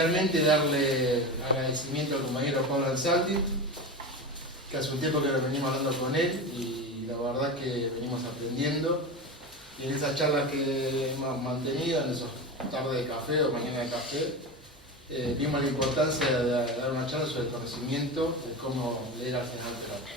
especialmente darle agradecimiento al compañero Pablo Ansaldi, que hace un tiempo que venimos hablando con él y la verdad que venimos aprendiendo. Y en esas charlas que hemos mantenido, en esas tardes de café o mañana de café, vimos la importancia de dar una charla sobre el conocimiento de cómo leer al final terapia.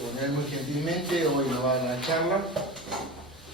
Bueno, él muy gentilmente hoy nos va a dar una charla.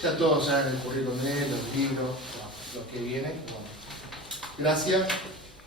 Ya todos saben el currículum de él, los libros, los que vienen. Bueno, gracias.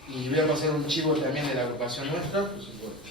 Y voy a pasar un chivo también de la agrupación nuestra. Por supuesto.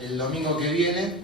El domingo que viene,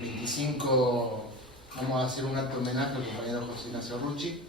25, vamos a hacer un acto de homenaje al compañero José Ignacio Rucci.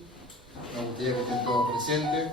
Nos gustaría que estén todos presentes.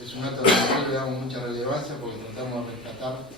Es un acto al que le damos mucha relevancia porque tratamos de rescatar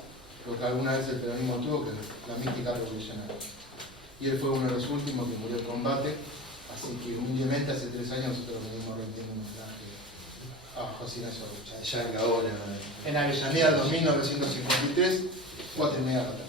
lo que alguna vez el peronismo tuvo, que es la mística revolucionaria. Y él fue uno de los últimos que murió en combate, así que humildemente hace 3 años nosotros venimos rendiendo un homenaje a José Ignacio Rucci. Allá en Gaona. En Avellaneda, 2953, 4:30 de la tarde.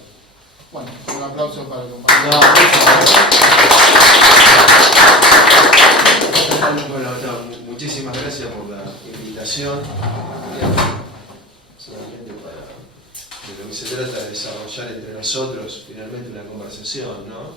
Bueno, un aplauso para el compañero. Bueno, muchísimas gracias por la invitación. Solamente para de lo que se trata de desarrollar entre nosotros finalmente una conversación, ¿no?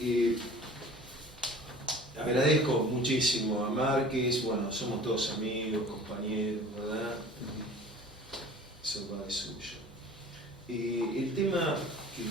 Y agradezco muchísimo a Márquez, bueno, somos todos amigos, compañeros, ¿verdad? Eso va de suyo. Y el tema que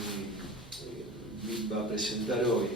va a presentar hoy,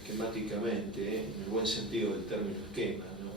esquemáticamente, en el buen sentido del término esquema, ¿no?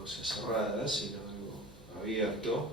Cosas cerradas, sino algo abierto,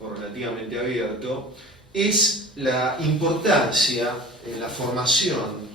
o relativamente abierto, es la importancia en la formación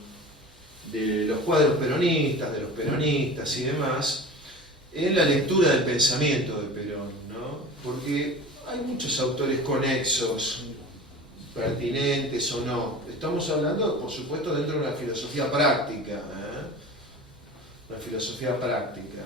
de los cuadros peronistas, de los peronistas y demás, en la lectura del pensamiento de Perón, ¿no? Porque hay muchos autores conexos, pertinentes o no. Estamos hablando, por supuesto, dentro de una filosofía práctica, una filosofía práctica,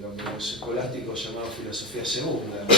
lo que los escolásticos llamaban filosofía segunda, ¿no?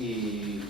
Y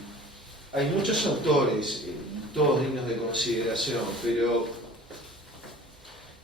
hay muchos autores, todos dignos de consideración, pero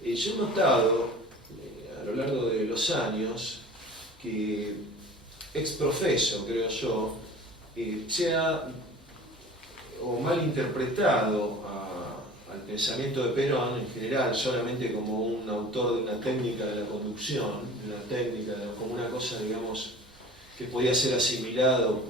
yo he notado a lo largo de los años que ex profeso, creo yo, se ha o mal interpretado al pensamiento de Perón en general solamente como un autor de una técnica de la conducción, como una cosa, digamos, que podía ser asimilado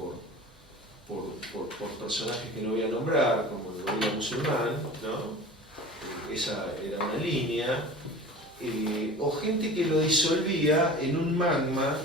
por personajes que no voy a nombrar, como el gorila musulmán, ¿no? Esa era una línea, o gente que lo disolvía en un magma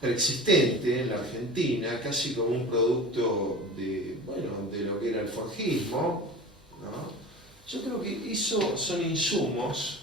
preexistente en la Argentina, casi como un producto de, bueno, de lo que era el forjismo, ¿no? Yo creo que eso son insumos,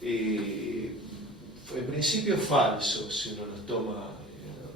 en principio falsos, si uno los toma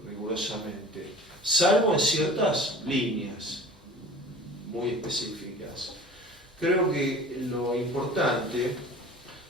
rigurosamente, salvo en ciertas líneas muy específicas. Creo que lo importante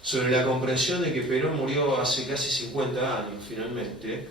sobre la comprensión de que Perón murió hace casi 50 años finalmente,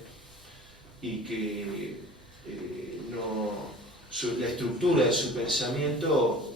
y que la estructura de su pensamiento,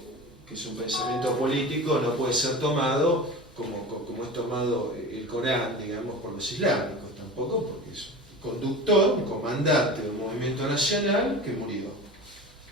que es un pensamiento político, no puede ser tomado como es tomado el Corán, digamos, por los islámicos, tampoco, porque es un conductor, un comandante de un movimiento nacional que murió.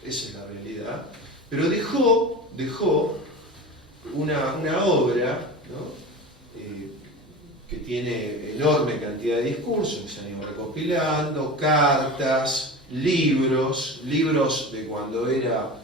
Esa es la realidad. Pero dejó una obra, ¿no? Que tiene enorme cantidad de discursos que se han ido recopilando, cartas, libros de cuando era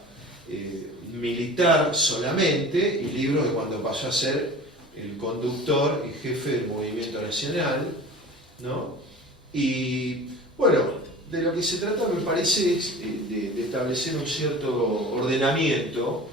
militar solamente y libros de cuando pasó a ser el conductor y jefe del movimiento nacional, ¿no? Y bueno, de lo que se trata me parece es de establecer un cierto ordenamiento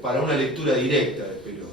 para una lectura directa de Perón.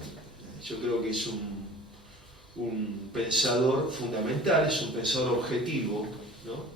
Yo creo que es un pensador fundamental, es un pensador objetivo, ¿no?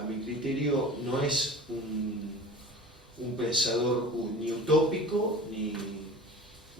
A mi criterio no es un pensador ni utópico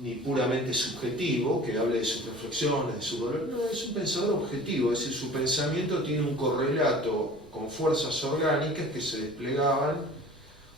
ni puramente subjetivo, que hable de sus reflexiones, de su valor. No, es un pensador objetivo, es decir, su pensamiento tiene un correlato con fuerzas orgánicas que se desplegaban,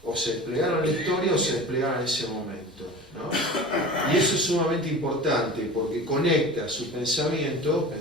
o se desplegaron en la historia o se desplegaban en ese momento, ¿no? Y eso es sumamente importante porque conecta su pensamiento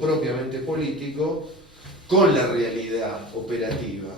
propiamente político, con la realidad operativa.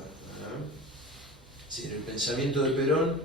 Es decir, el pensamiento de Perón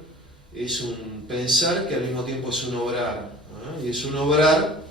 es un pensar que al mismo tiempo es un obrar, ¿no? Y es un obrar,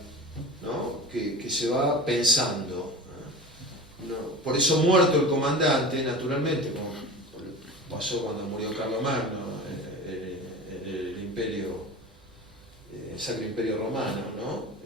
¿no? que se va pensando. ¿No? Por eso, muerto el comandante, naturalmente, como pasó cuando murió Carlomagno en el imperio, el Sacro Imperio Romano, ¿no?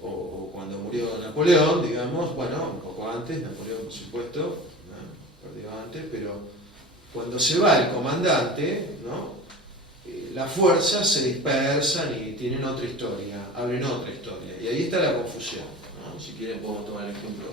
O cuando murió Napoleón, digamos, bueno, un poco antes, Napoleón por supuesto, ¿no? Perdió antes, pero cuando se va el comandante, ¿no? Las fuerzas se dispersan y tienen otra historia, abren otra historia, y ahí está la confusión, ¿no? Si quieren podemos tomar el ejemplo,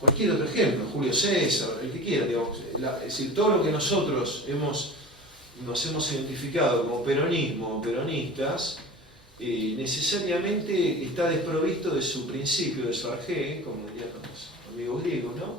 cualquier otro ejemplo, Julio César, el que quiera, digamos, es decir, todo lo que nosotros nos hemos identificado como peronismo o peronistas, necesariamente está desprovisto de su principio, de su arjé, como dirían los amigos griegos, ¿no?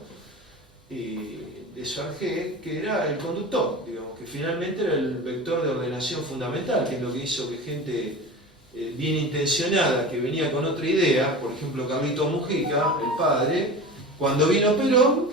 De su arjé, que era el conductor, digamos, que finalmente era el vector de ordenación fundamental, que es lo que hizo que gente bien intencionada, que venía con otra idea, por ejemplo Carlito Mujica, el padre, cuando vino Perón,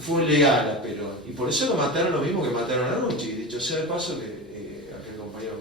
fue legal a Perón, y por eso lo mataron lo mismo que mataron a Rucci. Dicho sea de paso que aquel compañero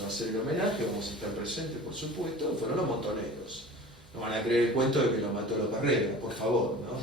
va a hacer el homenaje, vamos a estar presentes por supuesto, fueron los montoneros. No van a creer el cuento de que lo mató López Rega, por favor, ¿no?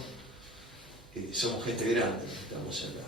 Somos gente grande que estamos acá.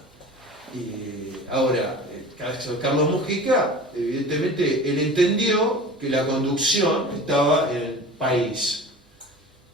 Y ahora, el caso de Carlos Mujica, evidentemente él entendió que la conducción estaba en el país.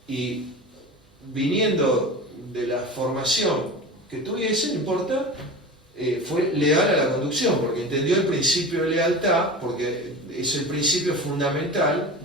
Y viniendo de la formación que tuviese, no importa, fue leal a la conducción, porque entendió el principio de lealtad, porque es el principio fundamental,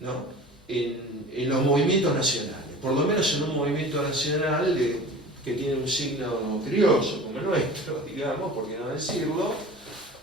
¿no? en los movimientos nacionales, por lo menos en un movimiento nacional que tiene un signo crioso como el nuestro, digamos, por qué no decirlo,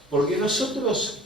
porque nosotros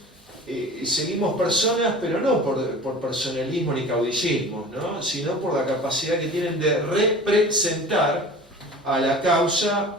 seguimos personas, pero no por personalismo ni caudillismo, ¿no? Sino por la capacidad que tienen de representar a la causa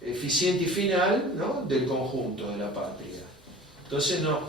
eficiente y final, ¿no? Del conjunto de la patria. Entonces no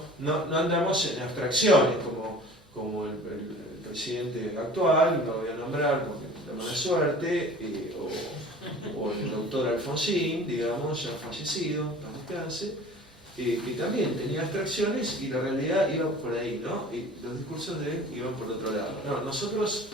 andamos en abstracciones como el presidente actual, no lo voy a nombrar porque es mala suerte, o el doctor Alfonsín, digamos, ya fallecido, para descanse, que también tenía abstracciones y la realidad iba por ahí, ¿no? Y los discursos de él iban por otro lado. No, nosotros,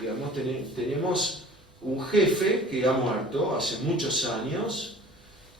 digamos, tenemos un jefe que ha muerto hace muchos años,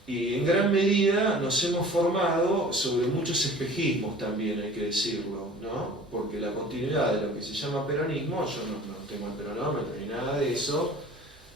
y en gran medida nos hemos formado sobre muchos espejismos también, hay que decirlo, ¿no? Porque la continuidad de lo que se llama peronismo, yo no tengo el peronómetro ni nada de eso,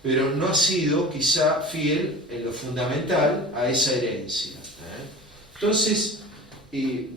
pero no ha sido quizá fiel en lo fundamental a esa herencia. Entonces,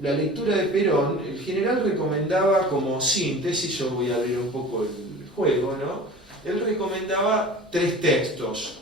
la lectura de Perón, el general recomendaba como síntesis, yo voy a abrir un poco el juego, ¿no? Él recomendaba tres textos,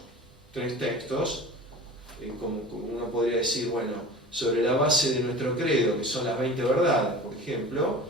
como uno podría decir, bueno, sobre la base de nuestro credo, que son las 20 verdades, por ejemplo,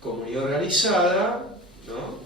comunidad organizada, ¿no?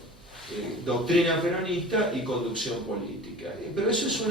Doctrina peronista y conducción política. Pero eso es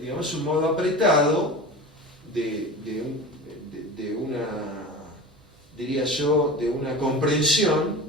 digamos, un modo apretado de una, diría yo, de una comprensión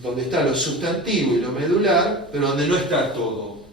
donde está lo sustantivo y lo medular, pero donde no está todo,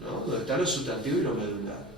¿no? Donde está lo sustantivo y lo medular.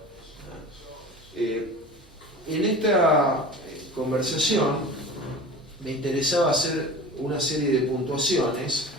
En esta conversación me interesaba hacer una serie de puntuaciones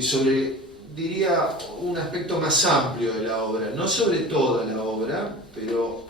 sobre, diría, un aspecto más amplio de la obra, no sobre toda la obra, pero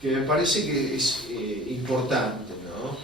que me parece que es importante, ¿no?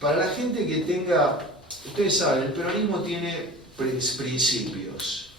Para la gente que tenga, ustedes saben, el peronismo tiene principios,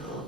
¿no?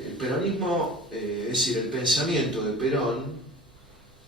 El peronismo, es decir, el pensamiento de Perón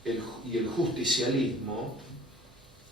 y el justicialismo,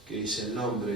que es el nombre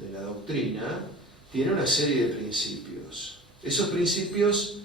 de la doctrina, tiene una serie de principios. Esos principios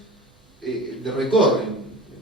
recorren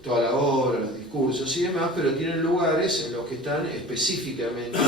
toda la obra, los discursos y demás, pero tienen lugares en los que están específicamente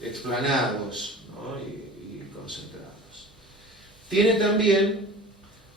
explanados, ¿no? y concentrados. Tiene también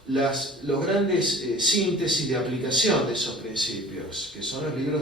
los grandes síntesis de aplicación de esos principios, que son los libros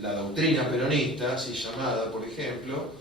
la doctrina peronista, así llamada, por ejemplo,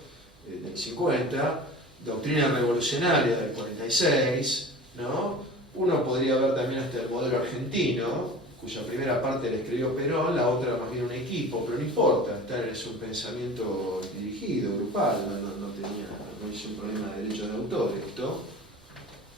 del 50, doctrina revolucionaria del 46, ¿no? Uno podría ver también hasta el modelo argentino, cuya primera parte la escribió Perón, la otra más bien un equipo, pero no importa, es un pensamiento dirigido, grupal, no hizo un problema de derechos de autor esto,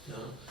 ¿no?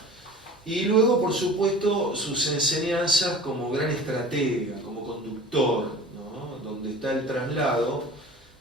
Y luego, por supuesto, sus enseñanzas como gran estratega, como conductor, ¿no? Donde está el traslado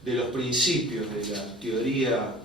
de los principios de la teoría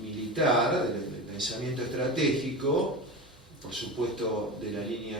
militar, del pensamiento estratégico, por supuesto de la línea,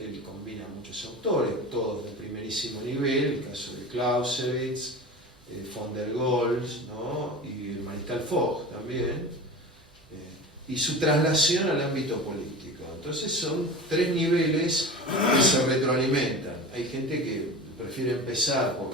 él combina muchos autores, todos de primerísimo nivel, el caso de Clausewitz, von der Goltz, ¿no? Y el mariscal Foch también, y su traslación al ámbito político. Entonces son tres niveles que se retroalimentan. Hay gente que prefiere empezar por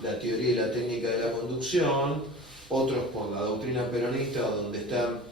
la teoría y la técnica de la conducción, otros por la doctrina peronista, donde están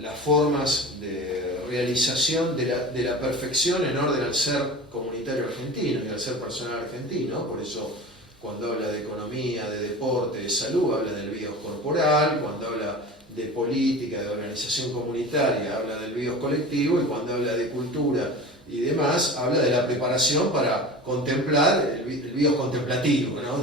las formas de realización de la perfección en orden al ser comunitario argentino y al ser personal argentino. Por eso cuando habla de economía, de deporte, de salud, habla del bios corporal, cuando habla de política, de organización comunitaria, habla del bios colectivo, y cuando habla de cultura y demás, habla de la preparación para contemplar, el bios contemplativo, ¿no?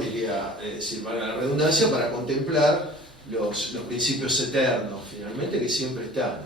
Diría, si valga la redundancia, para contemplar los principios eternos, finalmente, que siempre están.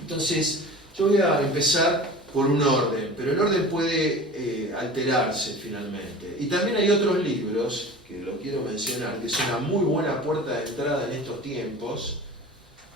Entonces, yo voy a empezar por un orden, pero el orden puede alterarse finalmente. Y también hay otros libros, que lo quiero mencionar, que es una muy buena puerta de entrada en estos tiempos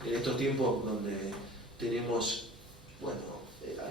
donde tenemos, bueno,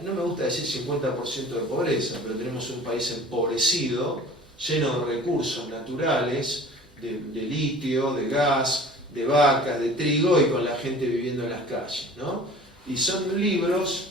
no me gusta decir 50% de pobreza, pero tenemos un país empobrecido, lleno de recursos naturales, de litio, de gas, de vacas, de trigo, y con la gente viviendo en las calles, ¿no? Y son libros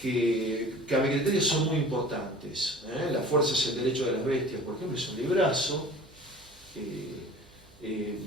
que a mi criterio son muy importantes. La fuerza es el derecho de las bestias, por ejemplo, es un librazo.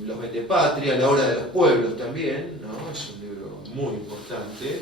Los Vendepatria, La hora de los pueblos también, ¿no? Es un libro muy importante.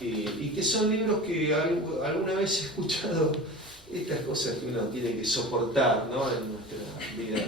Y que son libros que alguna vez he escuchado estas cosas que uno tiene que soportar, ¿no? En nuestra vida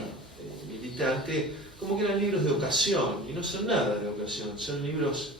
militante, como que eran libros de ocasión, y no son nada de ocasión, son libros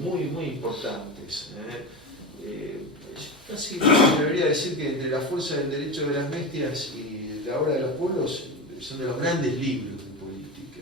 muy, muy importantes. Casi debería decir que entre La fuerza del derecho de las bestias y La hora de los pueblos son de los grandes libros de política.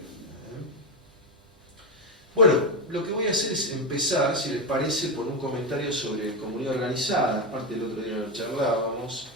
Bueno, lo que voy a hacer es empezar, si les parece, por un comentario sobre comunidad organizada. Aparte, el otro día lo charlábamos.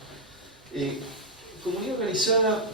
Comunidad organizada,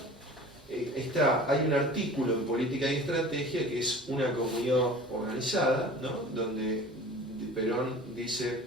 hay un artículo en Política y Estrategia que es una comunidad organizada, ¿no? Donde Perón dice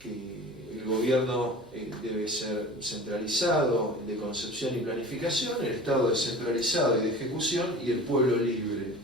que el gobierno debe ser centralizado de concepción y planificación, el Estado descentralizado y de ejecución, y el pueblo libre.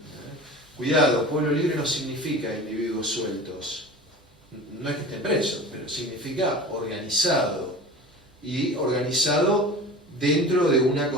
Cuidado, pueblo libre no significa individuos sueltos. No es que estén presos, pero significa organizado. Y organizado dentro de una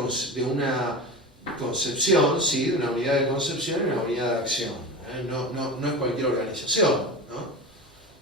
concepción, ¿sí? De una unidad de concepción y una unidad de acción. No es cualquier organización, ¿no?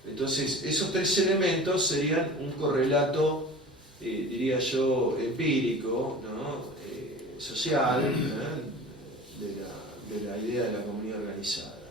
Entonces, esos tres elementos serían un correlato, diría yo, empírico, ¿no? Social, de la idea de la comunidad organizada.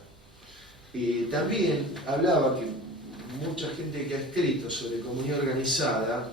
También hablaba que mucha gente que ha escrito sobre comunidad organizada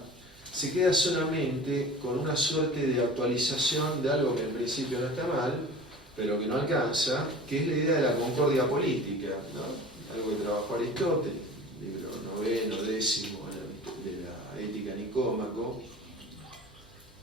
se queda solamente con una suerte de actualización de algo que en principio no está mal, pero que no alcanza, que es la idea de la concordia política, ¿no? Algo que trabajó Aristóteles, libro 9º, 10º de la Ética Nicómaco,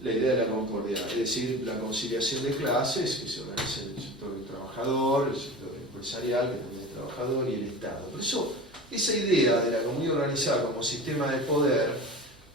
la idea de la concordia, es decir, la conciliación de clases que se organiza en el sector del trabajador, el sector empresarial, que también es trabajador, y el Estado. Por eso, esa idea de la comunidad organizada como sistema de poder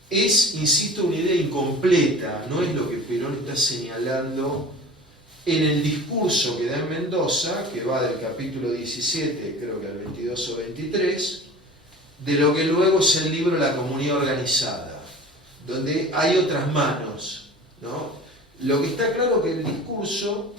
es, insisto, una idea incompleta, no es lo que Perón está señalando en el discurso que da en Mendoza, que va del capítulo 17, creo que al 22 o 23, de lo que luego es el libro La comunidad organizada, donde hay otras manos, ¿no? Lo que está claro que el discurso,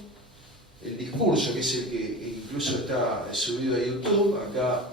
que es el que incluso está subido a YouTube, acá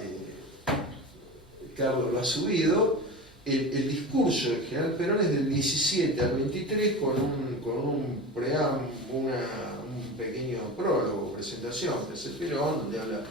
Carlos lo ha subido. El discurso del general Perón es del 17 al 23 con un preámbulo, un pequeño prólogo, presentación de Perón, donde habla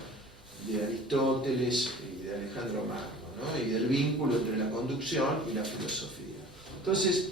de Aristóteles y de Alejandro Magno, ¿no? Y del vínculo entre la conducción y la filosofía. Entonces,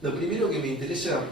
lo primero que me interesa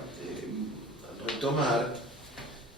retomar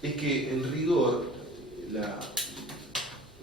es que en rigor la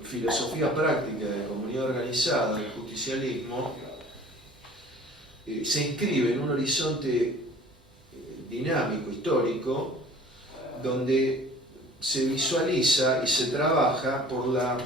filosofía práctica de comunidad organizada, del justicialismo, se inscribe en un horizonte dinámico, histórico, donde se visualiza y se trabaja por la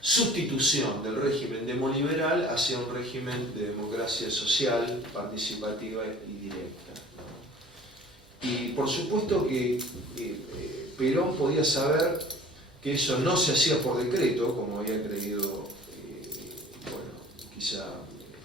sustitución del régimen demoliberal hacia un régimen de democracia social, participativa y directa, ¿no? Y por supuesto que Perón podía saber que eso no se hacía por decreto, como había creído quizá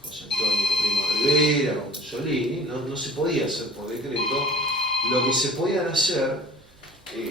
José Antonio Primo de Rivera o Mussolini, no se podía hacer por decreto. Lo que se podían hacer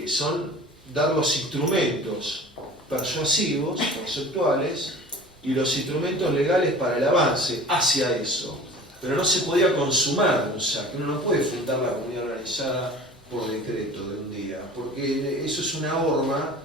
son dar los instrumentos persuasivos, conceptuales, y los instrumentos legales para el avance hacia eso. Pero no se podía consumar un saque. Uno no puede fundar la comunidad organizada por decreto de un día, porque eso es una horma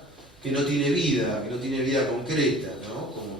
que no tiene vida concreta, ¿no? Como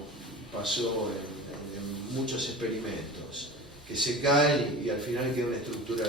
pasó en muchos experimentos, que se caen y al final queda una estructura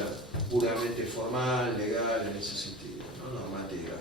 puramente formal, legal, en ese sentido, ¿no? Normativa.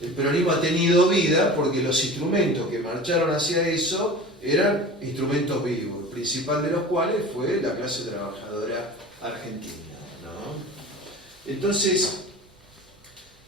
El peronismo ha tenido vida porque los instrumentos que marcharon hacia eso eran instrumentos vivos, el principal de los cuales fue la clase trabajadora argentina, ¿no? Entonces,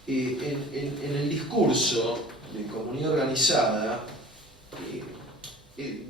en el discurso de comunidad organizada,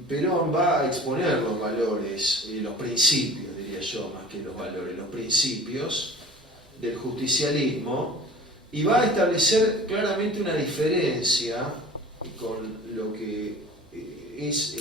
Perón va a exponer los valores, los principios, diría yo, más que los valores, los principios del justicialismo, y va a establecer claramente una diferencia con lo que es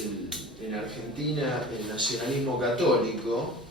en Argentina el nacionalismo católico,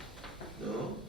¿no?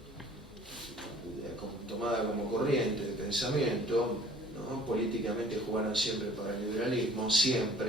Tomada como corriente de pensamiento, ¿no? Políticamente jugaron siempre para el liberalismo, siempre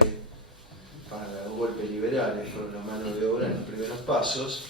para los golpes liberales, fueron la mano de obra en los primeros pasos,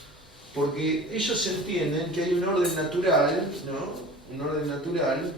porque ellos entienden que hay un orden natural, ¿no? Un orden natural,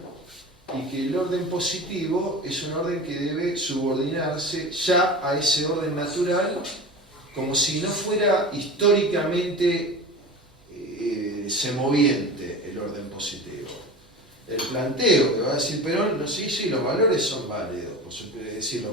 y que el orden positivo es un orden que debe subordinarse ya a ese orden natural, como si no fuera históricamente semoviente el orden positivo. El planteo que va a decir Perón, no, sí, los valores son válidos, es decir,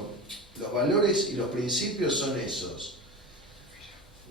los valores y los principios son esos,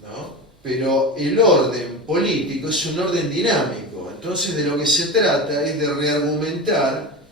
¿no? Pero el orden político es un orden dinámico, entonces de lo que se trata es de reargumentar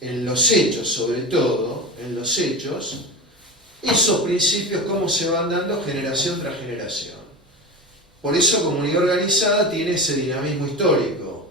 en los hechos, sobre todo, en los hechos, esos principios cómo se van dando generación tras generación. Por eso comunidad organizada tiene ese dinamismo histórico,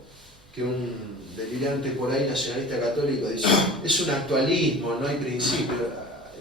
que un delirante por ahí nacionalista católico dice, es un actualismo, no hay principio,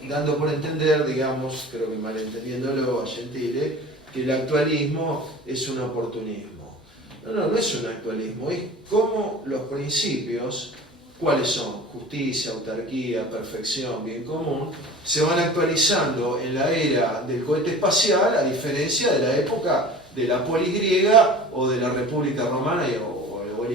dando por entender, digamos, creo que malentendiéndolo a Gentile, que el actualismo es un oportunismo. No es un actualismo, es cómo los principios, ¿cuáles son? Justicia, autarquía, perfección, bien común, se van actualizando en la era del cohete espacial, a diferencia de la época de la polis griega o de la República Romana o el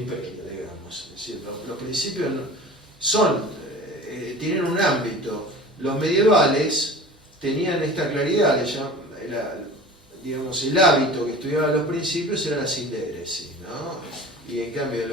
Imperio, digamos. Es decir, los principios tienen un ámbito. Los medievales tenían esta claridad, digamos, el hábito que estudiaba los principios era la sindéresis, ¿no? Y en cambio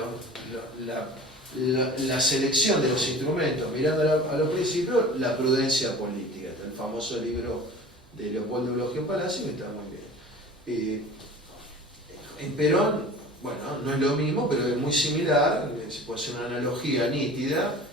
la selección de los instrumentos mirando a los principios, la prudencia política. Está el famoso libro de Leopoldo Eulogio Palacio, que está muy bien. En Perón, bueno, no es lo mismo, pero es muy similar, se puede hacer una analogía nítida.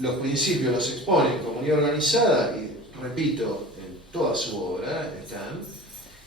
Los principios los expone en comunidad organizada, y repito, en toda su obra están,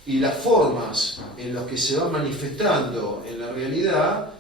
y las formas en las que se va manifestando en la realidad,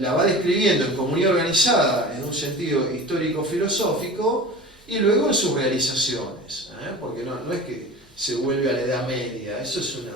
la va describiendo en comunidad organizada en un sentido histórico-filosófico, y luego en sus realizaciones, porque no es que se vuelve a la Edad Media,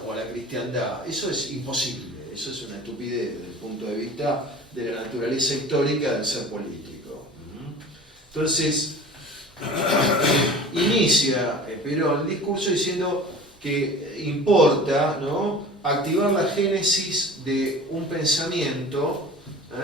o a la cristiandad, eso es imposible, eso es una estupidez desde el punto de vista de la naturaleza histórica del ser político. Entonces, inicia Perón el discurso diciendo, que importa, ¿no?, activar la génesis de un pensamiento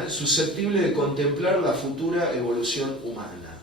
susceptible de contemplar la futura evolución humana.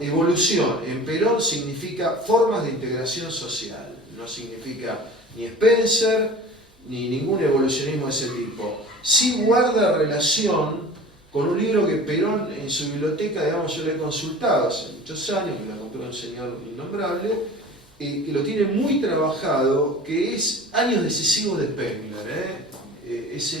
Evolución en Perón significa formas de integración social, no significa ni Spencer ni ningún evolucionismo de ese tipo. Sí guarda relación con un libro que Perón en su biblioteca, digamos, yo le he consultado hace muchos años, me lo compró un señor innombrable, que lo tiene muy trabajado, que es Años decisivos de Spengler. Ese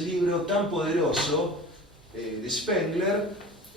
libro tan poderoso de Spengler,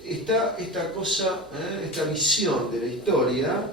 está esta cosa, esta visión de la historia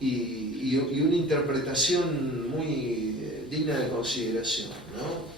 y una interpretación muy digna de consideración, ¿no?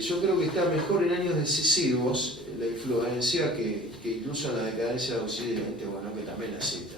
Yo creo que está mejor en Años decisivos la influencia que incluso en la decadencia de Occidente, bueno, que también la cita.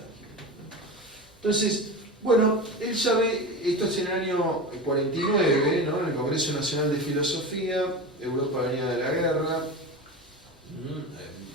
Entonces, bueno, él ya ve, esto es en el año 49, ¿no?, en el Congreso Nacional de Filosofía, Europa venía de la guerra,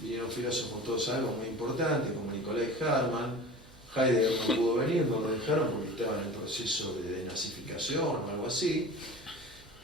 vinieron filósofos, todos sabemos, muy importantes, como Nicolai Hartmann. Heidegger no pudo venir, no lo dejaron porque estaba en el proceso de denazificación o algo así.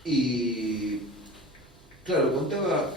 Y claro, contaba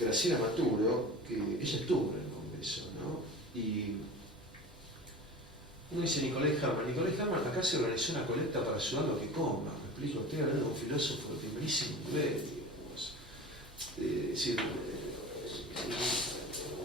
Graciela Maturo que ella estuvo en el Congreso, ¿no? Y uno dice Nicolai Hartmann, acá se organizó una colecta para ayudar a los que coman. Me explico, estoy hablando de un filósofo de primerísimo nivel, digamos. Es decir,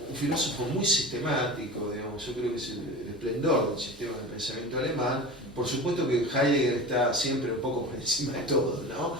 un filósofo muy sistemático, digamos. Yo creo que es el esplendor del sistema de pensamiento alemán. Por supuesto que Heidegger está siempre un poco por encima de todo, ¿no?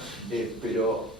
Pero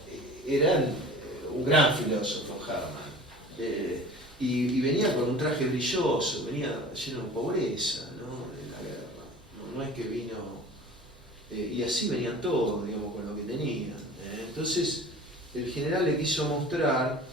era un gran filósofo, Hartmann. Y venía con un traje brilloso, venía lleno de pobreza, ¿no?, en la guerra. No es que vino... y así venían todos, digamos, con lo que tenían. Entonces, el general le quiso mostrar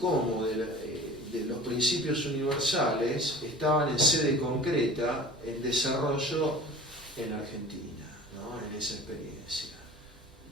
cómo de los principios universales estaban en sede concreta en desarrollo en Argentina, ¿no?, en esa experiencia,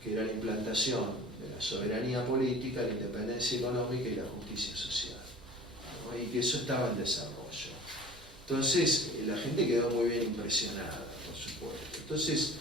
que era la implantación de la soberanía política, la independencia económica y la justicia social, ¿no?, y que eso estaba en desarrollo. Entonces, la gente quedó muy bien impresionada, por supuesto. Entonces,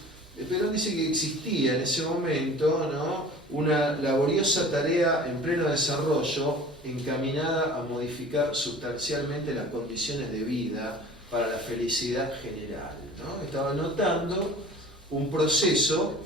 Perón dice que existía en ese momento, ¿no?, una laboriosa tarea en pleno desarrollo encaminada a modificar sustancialmente las condiciones de vida para la felicidad general, ¿no? Estaba notando un proceso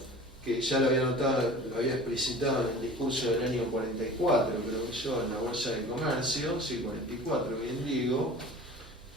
que ya lo había notado, lo había explicitado en el discurso del año 44, creo que yo, en la Bolsa de Comercio, sí, 44, bien digo,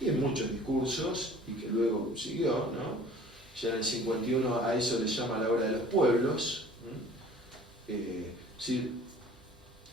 y en muchos discursos, y que luego siguió, ¿no? Ya en el 51 a eso le llama la hora de los pueblos.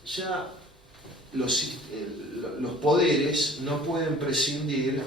Ya los poderes no pueden prescindir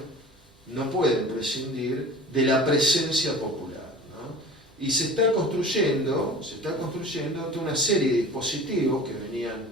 de la presencia popular, ¿no? Y se está construyendo toda una serie de dispositivos que venían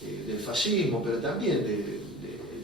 del fascismo, pero también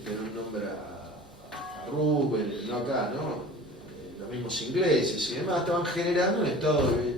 Perón nombra a Rubel, no acá, ¿no?, los mismos ingleses y demás, estaban generando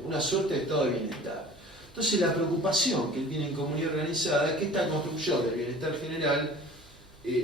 una suerte de estado de bienestar. Entonces la preocupación que él tiene en comunidad organizada es que esta construcción del bienestar general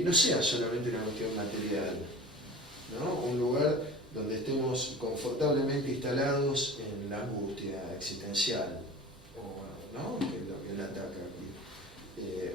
no sea solamente una cuestión material, ¿no?, un lugar donde estemos confortablemente instalados en la angustia existencial, ¿no?, que es lo que él ataca aquí,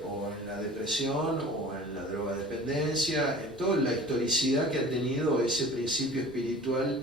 o en la depresión, o en la drogadependencia, en toda la historicidad que ha tenido ese principio espiritual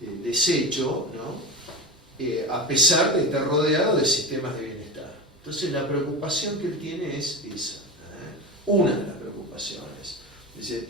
deshecho, ¿no?, a pesar de estar rodeado de sistemas de bienestar. Entonces la preocupación que él tiene es esa, una de las preocupaciones. Dice,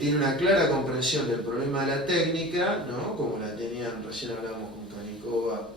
tiene una clara comprensión del problema de la técnica, ¿no?, como la tenían, recién hablábamos con Canicova,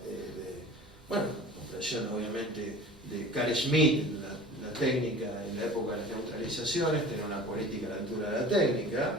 comprensión obviamente de Carl Schmitt, la técnica en la época de las neutralizaciones, tener una política a la altura de la técnica,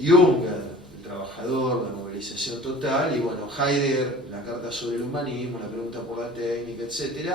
Jung, el trabajador, la movilización total, y bueno, Heidegger, la carta sobre el humanismo, la pregunta por la técnica, etc.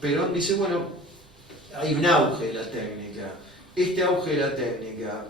Perón dice, bueno, hay un auge de la técnica. Este auge de la técnica,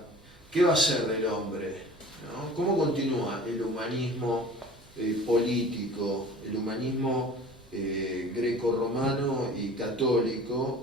¿qué va a ser del hombre? ¿No? ¿Cómo continúa el humanismo político, el humanismo greco-romano y católico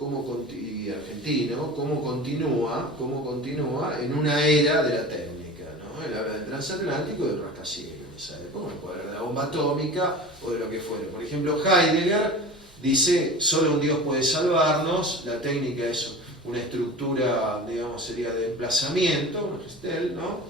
y argentino, cómo continúa en una era de la técnica, ¿no? Él habla del transatlántico y del rascacielos. en esa época, uno puede hablar de la bomba atómica o de lo que fuera. Por ejemplo, Heidegger dice, solo un Dios puede salvarnos, la técnica es una estructura, digamos, sería de emplazamiento, un gestel, ¿no?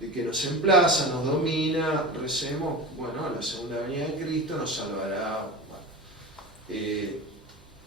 De que nos emplaza, nos domina, recemos, bueno, la segunda venida de Cristo nos salvará.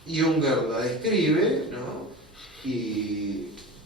Junger la describe, ¿no?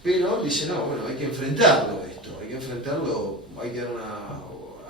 Pero dice, no, bueno, hay que enfrentarlo esto, hay que enfrentarlo,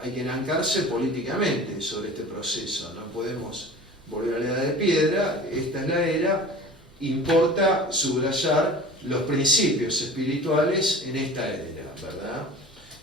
hay que enancarse políticamente sobre este proceso, no podemos volver a la edad de piedra, esta es la era, importa subrayar los principios espirituales en esta era, ¿verdad?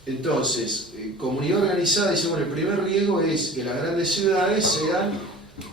Entonces, comunidad organizada dice, bueno, el primer riesgo es que las grandes ciudades sean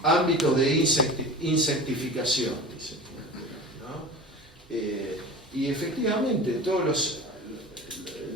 ámbitos de insectificación, dice, ¿no? Y efectivamente,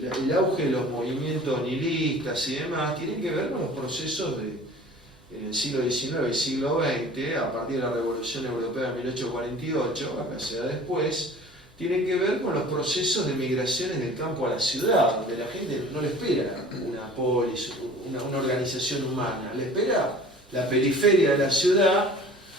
el auge de los movimientos nihilistas y demás tienen que ver con los procesos en el siglo XIX y siglo XX, a partir de la Revolución Europea de 1848, acá se da después, tienen que ver con los procesos de migraciones del campo a la ciudad, donde la gente no le espera una polis, una organización humana, le espera la periferia de la ciudad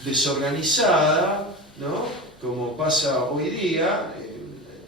desorganizada, ¿no? Como pasa hoy día,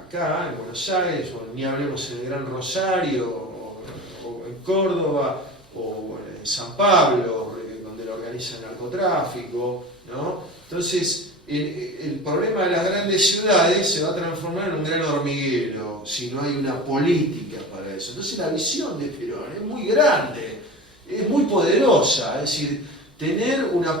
acá en Buenos Aires, o ni hablemos en el Gran Rosario, o en Córdoba, o en San Pablo, donde lo organiza el narcotráfico, ¿no? Entonces, el problema de las grandes ciudades se va a transformar en un gran hormiguero si no hay una política para eso. Entonces la visión de Perón es muy grande, es muy poderosa, es decir, tener una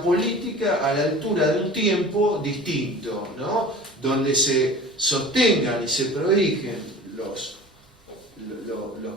política a la altura de un tiempo distinto, ¿no? Donde se sostengan y se prodigen los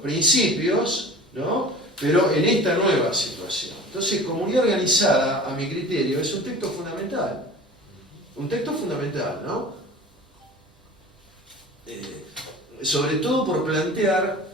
principios, ¿no? Pero en esta nueva situación. Entonces, comunidad organizada, a mi criterio, es un texto fundamental. Un texto fundamental, ¿no? Sobre todo por plantear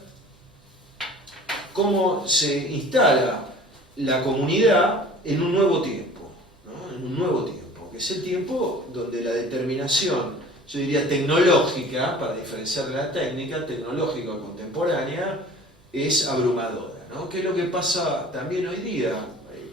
cómo se instala la comunidad en un nuevo tiempo, ¿no? En un nuevo tiempo, que es el tiempo donde la determinación, yo diría tecnológica, para diferenciar de la técnica, tecnológica contemporánea, es abrumadora, ¿no? Que es lo que pasa también hoy día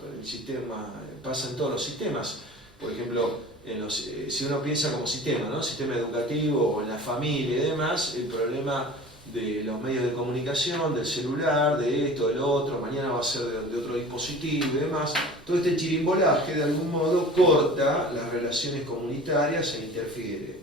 con el sistema, pasa en todos los sistemas. Por ejemplo, si uno piensa como sistema, ¿no? Sistema educativo o en la familia y demás, el problema de los medios de comunicación, del celular, de esto, del otro, mañana va a ser de otro dispositivo y demás, todo este chirimbolaje de algún modo corta las relaciones comunitarias e interfiere.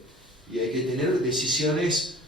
Y hay que tener decisiones,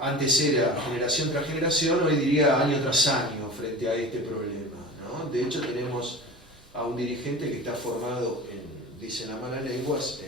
antes era generación tras generación, hoy diría año tras año frente a este problema, ¿no? De hecho tenemos a un dirigente que está formado dicen las malas lenguas,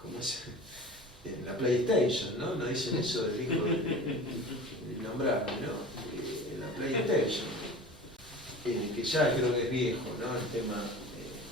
¿cómo es? En la PlayStation, ¿no? ¿No dicen eso del hijo del nombrable, ¿no? En la PlayStation, que ya creo que es viejo, ¿no? El tema,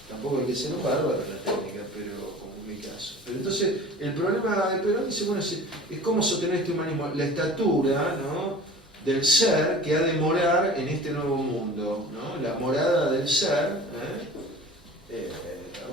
tampoco hay que ser un bárbaro en la técnica, pero como en mi caso. Pero entonces, el problema de Perón dice, bueno, es cómo sostener este humanismo, la estatura, ¿no? Del ser que ha de morar en este nuevo mundo, ¿no? La morada del ser,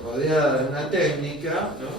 rodeada de una técnica, ¿no?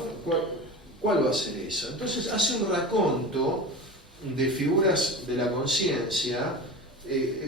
¿Cuál va a ser eso? Entonces hace un raconto de figuras de la conciencia.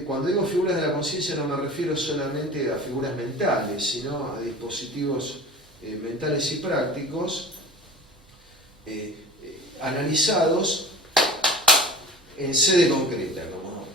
Cuando digo figuras de la conciencia no me refiero solamente a figuras mentales, sino a dispositivos mentales y prácticos analizados en sede concreta,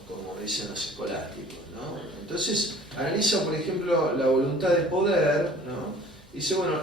como dicen los escolásticos, ¿no? Entonces analiza, por ejemplo, la voluntad de poder, ¿no? Y dice, bueno,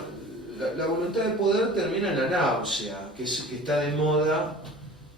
la voluntad de poder termina en la náusea, que está de moda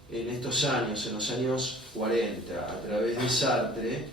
en estos años, en los años 40, a través de Sartre,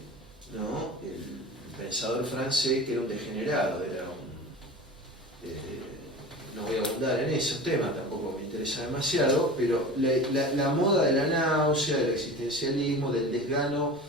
¿no? El pensador francés, que era un degenerado, no voy a abundar en esos temas, tampoco me interesa demasiado, pero la moda de la náusea, del existencialismo, del desgano,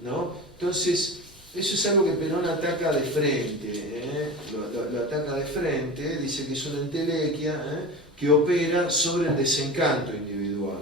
¿no? Entonces, eso es algo que Perón ataca de frente, lo ataca de frente, dice que es una entelequia que opera sobre el desencanto individual.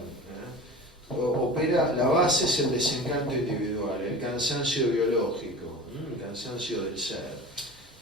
Opera, la base es el desencanto individual, el cansancio biológico, el cansancio del ser.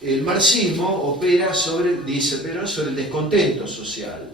El marxismo opera dice Perón, sobre el descontento social.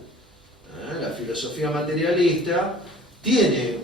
La filosofía materialista tiene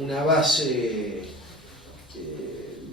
una base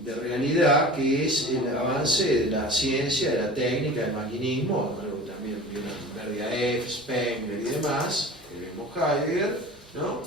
de realidad, que es el avance de la ciencia, de la técnica, del maquinismo, algo que también vino Berdyaev, Spengler y demás, el mismo Heidegger, ¿no?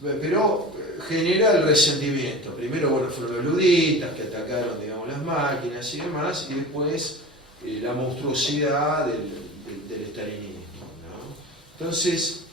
Pero genera el resentimiento. Primero, bueno, fueron los ludistas que atacaron, digamos, las máquinas y demás, y después la monstruosidad del estalinismo, ¿no? Entonces,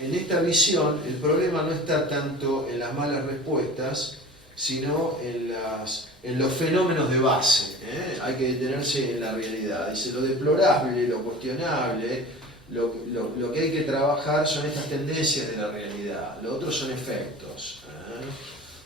en esta visión, el problema no está tanto en las malas respuestas, sino en los fenómenos de base, ¿eh? Hay que detenerse en la realidad. Dice, lo deplorable, lo cuestionable, lo que hay que trabajar son estas tendencias de la realidad, lo otro son efectos, ¿eh?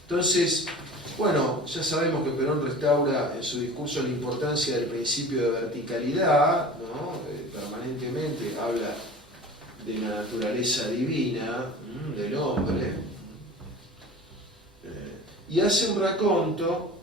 Entonces, bueno, ya sabemos que Perón restaura en su discurso la importancia del principio de verticalidad, ¿no? Permanentemente habla de la naturaleza divina del hombre, y hace un raconto.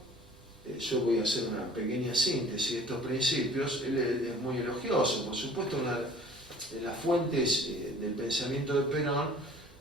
Yo voy a hacer una pequeña síntesis de estos principios. Él es muy elogioso, por supuesto. En las fuentes del pensamiento de Perón,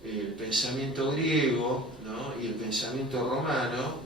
el pensamiento griego, ¿no? Y el pensamiento romano,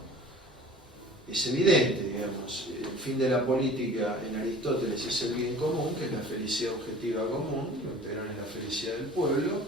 es evidente, digamos. El fin de la política en Aristóteles es el bien común, que es la felicidad objetiva común. En Perón es la felicidad del pueblo,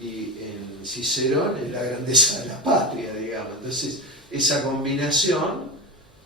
y en Cicerón es la grandeza de la patria, digamos. Entonces, esa combinación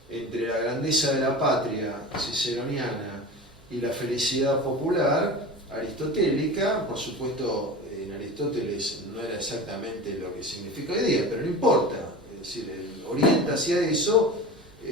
entre la grandeza de la patria ciceroniana y la felicidad popular aristotélica, por supuesto, en Aristóteles no era exactamente lo que significa hoy día, pero no importa, es decir, orienta hacia eso,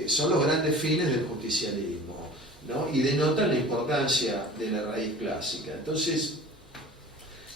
son los grandes fines del justicialismo, ¿no? Y denotan la importancia de la raíz clásica. Entonces,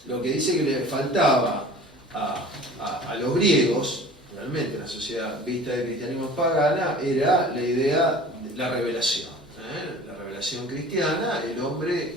lo que dice que le faltaba a los griegos, realmente la sociedad vista del cristianismo pagana, era la idea de la revelación, ¿eh? La revelación cristiana, el hombre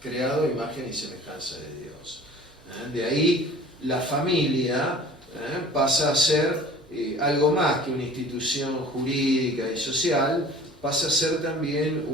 creado a imagen y semejanza de Dios, ¿eh? De ahí la familia pasa a ser algo más que una institución jurídica y social, pasa a ser también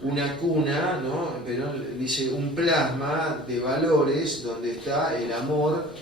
una cuna, ¿no? Pero dice un plasma de valores donde está el amor,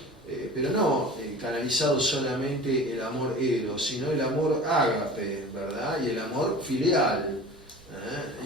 pero no canalizado solamente el amor eros, sino el amor ágape, ¿verdad? Y el amor filial.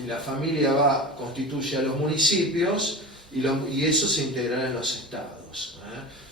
Y la familia constituye a los municipios y eso se integrará en los estados.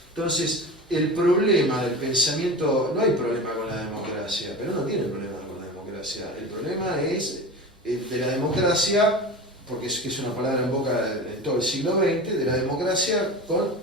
Entonces, el problema del pensamiento, no hay problema con la democracia, pero no tiene problema con la democracia. El problema es de la democracia, porque es una palabra en boca en todo el siglo XX, de la democracia con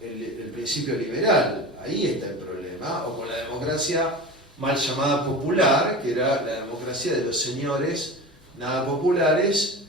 el principio liberal. Ahí está el problema, o con la democracia mal llamada popular, que era la democracia de los señores nada populares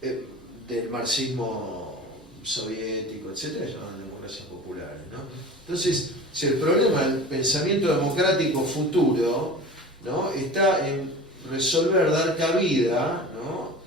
del marxismo soviético, etc., llamaban democracias populares, ¿no? Entonces, si el problema del pensamiento democrático futuro, ¿no?, está en resolver, dar cabida, ¿no?,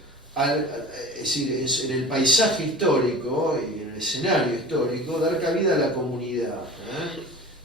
es decir, en el paisaje histórico y en el escenario histórico, dar cabida a la comunidad,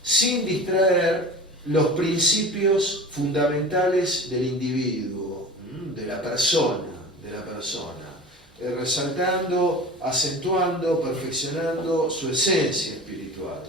sin distraer los principios fundamentales del individuo, de la persona, resaltando, acentuando, perfeccionando su esencia espiritual,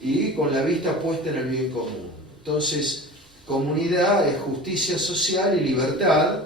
y con la vista puesta en el bien común. Entonces, comunidad es justicia social y libertad,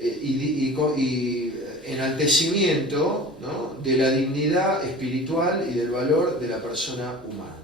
y enaltecimiento, ¿no?, de la dignidad espiritual y del valor de la persona humana.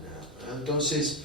Entonces,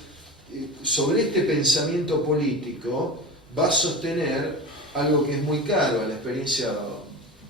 sobre este pensamiento político va a sostener algo que es muy caro a la experiencia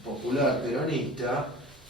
popular peronista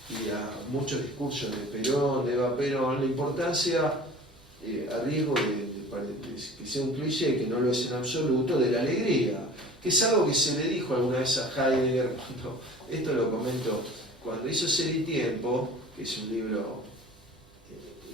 y a muchos discursos de Perón, de Eva Perón, la importancia, a riesgo de que sea un cliché, que no lo es en absoluto, de la alegría, que es algo que se le dijo alguna vez a Heidegger, esto lo comento, cuando hizo Ser y Tiempo, que es un libro,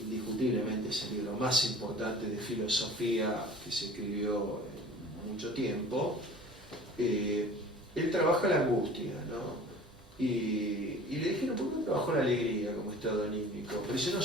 indiscutiblemente es el libro más importante de filosofía que se escribió en mucho tiempo, él trabaja la angustia, ¿no? Y le dijeron, ¿por qué no trabajó la alegría como estado anímico? Pero dice, no,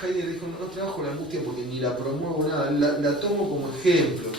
Heidegger dijo, no trabajo la angustia porque ni la promuevo nada, la tomo como ejemplo,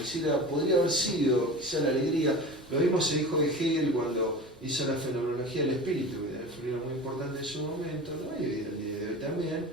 podría haber sido quizá la alegría. Lo mismo se dijo de Hegel cuando hizo la fenomenología del espíritu, que fue un libro muy importante en su momento, ¿no? Y también,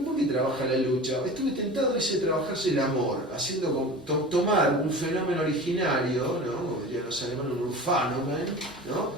¿por qué trabaja la lucha? Estuve tentado de trabajarse el amor, haciendo tomar un fenómeno originario, ¿no? Como dirían los alemanes, un Urfanomen, ¿no?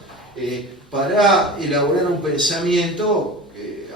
Para elaborar un pensamiento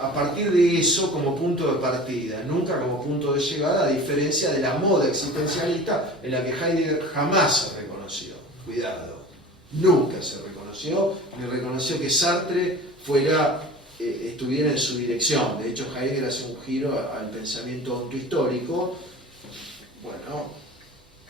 a partir de eso como punto de partida, nunca como punto de llegada, a diferencia de la moda existencialista en la que Heidegger jamás se reconoció. Cuidado, nunca se reconoció, ni reconoció que Sartre estuviera en su dirección. De hecho, Heidegger hace un giro al pensamiento ontohistórico, bueno,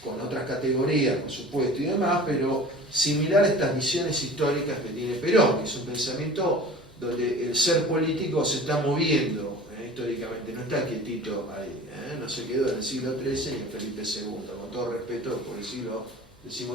con otras categorías, por supuesto, y demás, pero similar a estas visiones históricas que tiene Perón, que es un pensamiento donde el ser político se está moviendo históricamente, no está quietito ahí, no se quedó en el siglo XIII ni en Felipe II, con todo respeto por el siglo XIII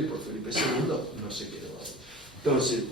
y por Felipe II, no se quedó ahí. Entonces,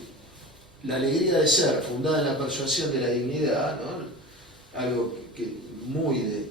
la alegría de ser, fundada en la persuasión de la dignidad, ¿no? Algo que muy de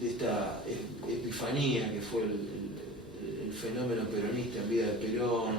esta epifanía que fue el fenómeno peronista en vida de Perón,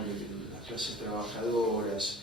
las clases trabajadoras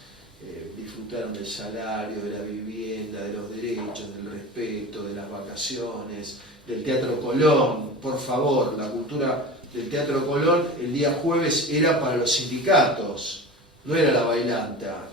disfrutaron del salario, de la vivienda, de los derechos, del respeto, de las vacaciones, del Teatro Colón. Por favor, la cultura del Teatro Colón el día jueves era para los sindicatos, no era la bailanta.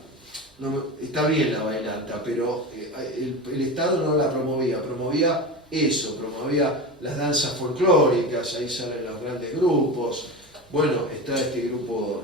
No, está bien la bailanta, pero el Estado no la promovía eso, promovía las danzas folclóricas, ahí salen los grandes grupos. Bueno, está este grupo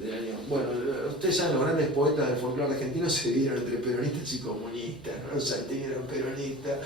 del año... Bueno, ustedes saben, los grandes poetas del folclore argentino se dividieron entre peronistas y comunistas, ¿no? Los salteños eran peronistas,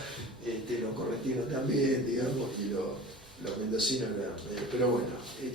los correntinos también, digamos, y los mendocinos eran... Pero bueno,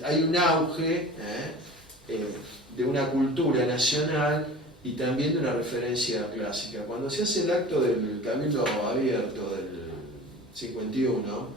hay un auge de una cultura nacional y también de una referencia clásica. Cuando se hace el acto del Cabildo Abierto del 51,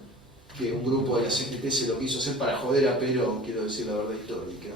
que un grupo de la CGT se lo quiso hacer para joder a Perón, quiero decir la verdad histórica,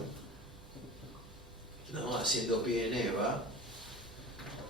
¿no? Haciendo pie en Eva,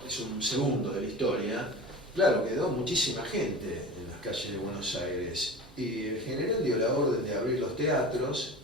es un segundo de la historia, claro, quedó muchísima gente en las calles de Buenos Aires, y el general dio la orden de abrir los teatros,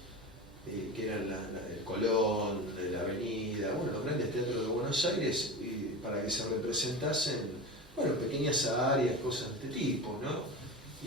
que eran el Colón, la Avenida, bueno, los grandes teatros de Buenos Aires, para que se representasen, bueno, pequeñas áreas, cosas de este tipo, ¿no?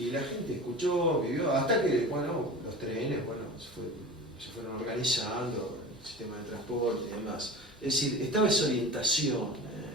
Y la gente escuchó, vivió, hasta que, bueno, los trenes, bueno, se fueron organizando, el sistema de transporte y demás. Es decir, estaba esa orientación,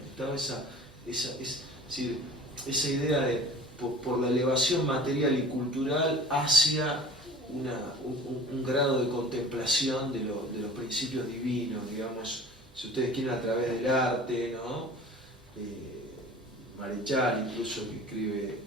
estaba esa idea de, por la elevación material y cultural hacia un grado de contemplación de los principios divinos, digamos, si ustedes quieren, a través del arte, ¿no? Marechal, incluso, que escribe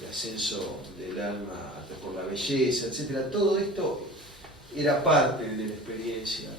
el ascenso del alma por la belleza, etc. Todo esto era parte de la experiencia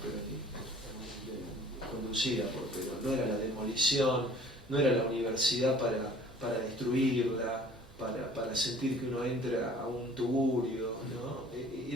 conducida por Perón. No era la demolición, no era la universidad para destruirla, para sentir que uno entra a un tugurio, ¿no?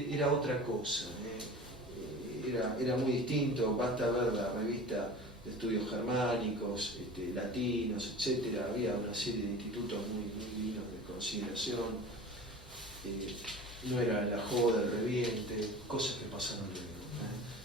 Era otra cosa, era muy distinto. Basta ver la revista de estudios germánicos, latinos, etc. Había una serie de institutos muy dignos de consideración. No era la joda, el reviente, cosas que pasaron luego.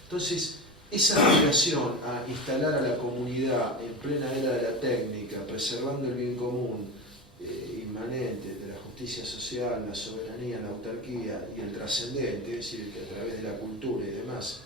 Entonces, esa aspiración a instalar a la comunidad en plena era de la técnica, preservando el bien común inmanente de la justicia social, la soberanía, la autarquía y el trascendente, es decir, que a través de la cultura y demás,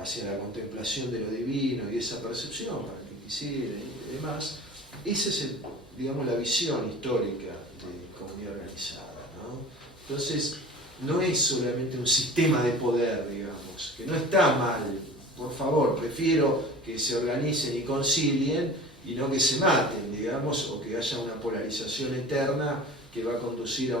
hacia la contemplación de lo divino y esa percepción para el que quisiera y demás, esa es, digamos, la visión histórica de comunidad organizada, ¿no? Entonces, no es solamente un sistema de poder, digamos, que no está mal. Por favor, prefiero que se organicen y concilien y no que se maten, digamos, o que haya una polarización eterna que va a conducir a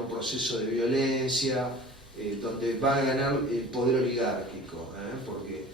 un proceso de violencia, donde va a ganar el poder oligárquico, porque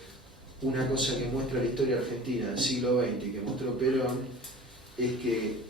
una cosa que muestra la historia argentina del siglo XX y que mostró Perón es que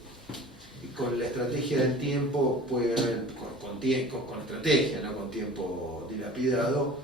con la estrategia del tiempo puede ganar, con estrategia, no con tiempo dilapidado,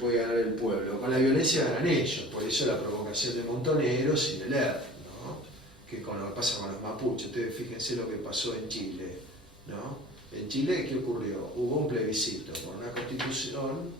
puede ganar el pueblo. Con la violencia ganan ellos, por eso la provocación de Montoneros y de Lerner, ¿no? Que con lo que pasa con los mapuches. Ustedes fíjense lo que pasó en Chile, ¿no? En Chile, ¿qué ocurrió? Hubo un plebiscito por una constitución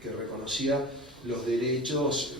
que reconocía los derechos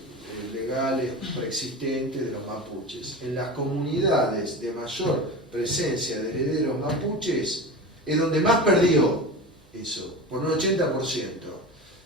legales preexistentes de los mapuches. En las comunidades de mayor presencia de herederos mapuches es donde más perdió eso, por un 80%.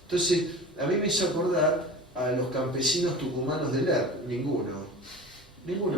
Entonces, a mí me hizo acordar a los campesinos tucumanos del ERP, ninguno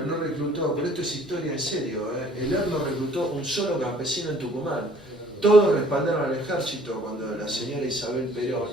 no reclutó, pero esto es historia en serio, el ERP no reclutó un solo campesino en Tucumán. Todos respaldaron al ejército cuando la señora Isabel Perón,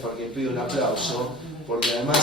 por quien pido un aplauso, porque además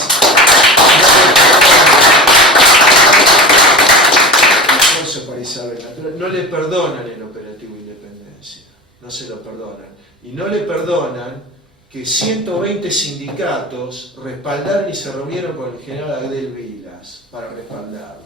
para Isabel, pero no le perdonan el operativo Independencia, no se lo perdonan. Y no le perdonan que 120 sindicatos respaldaron y se reunieron con el general Agdel Vilas para respaldarlo.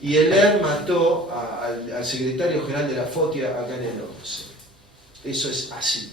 Y el ERP mató al secretario general de la FOTIA acá en el 11. Eso es así.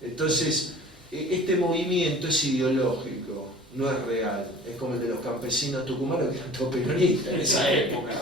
Entonces, este movimiento es ideológico, no es real. Es como el de los campesinos tucumanos que eran todos peronistas en esa época.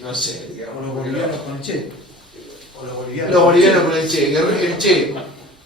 No sé, digamos, los bolivianos con el Che. Los bolivianos con el Che. El Che,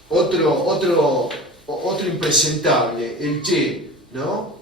otro impresentable, el Che, ¿no?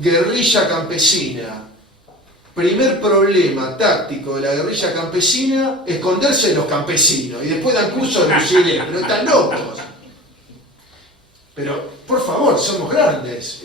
Guerrilla campesina. Primer problema táctico de la guerrilla campesina, esconderse de los campesinos y después dan curso de lucidez, pero están locos. Pero, por favor, somos grandes.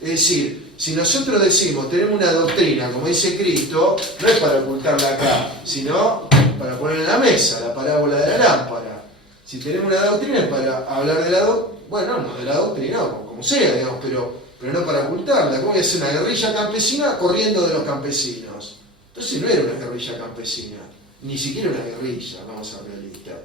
Es decir, si nosotros decimos, tenemos una doctrina, como dice Cristo, no es para ocultarla acá, sino para ponerla en la mesa, la parábola de la lámpara. Si tenemos una doctrina es para hablar de la doctrina, bueno, no de la doctrina, como sea, digamos, pero no para ocultarla. ¿Cómo voy a hacer una guerrilla campesina corriendo de los campesinos? Entonces no era una guerrilla campesina, ni siquiera una guerrilla, vamos a ser realistas.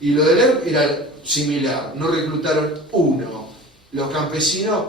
Y lo del ERP era similar, no reclutaron uno. Los campesinos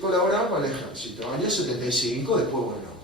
colaboraban con el ejército. Año 75, después, bueno,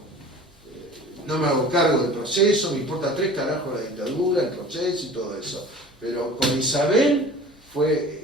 no me hago cargo del proceso, me importa 3 carajos la dictadura, el proceso y todo eso. Pero con Isabel,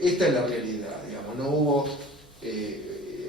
esta es la realidad, digamos, no hubo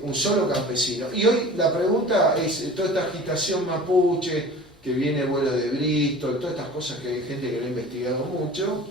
un solo campesino. Y hoy la pregunta es, toda esta agitación mapuche, que viene vuelo de Bristol, todas estas cosas que hay gente que lo ha investigado mucho,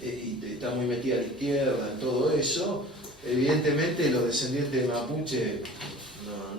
y está muy metida a la izquierda en todo eso, evidentemente los descendientes de mapuche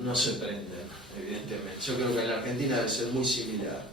no se prenden, evidentemente. Yo creo que en la Argentina debe ser muy similar,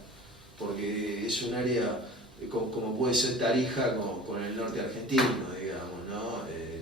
porque es un área como puede ser Tarija con el norte argentino, digamos, ¿no?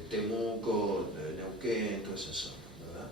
Temuco, Neuquén, toda esa zona, ¿verdad?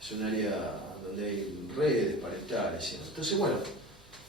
Es un área donde hay redes parentales. Entonces, bueno,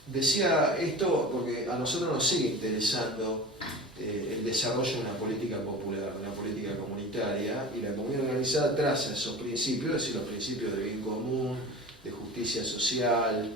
decía esto porque a nosotros nos sigue interesando el desarrollo de una política popular, una política comunitaria, y la comunidad organizada traza esos principios, es decir, los principios de bien común, de justicia social,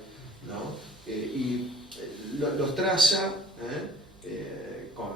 ¿no? Y los traza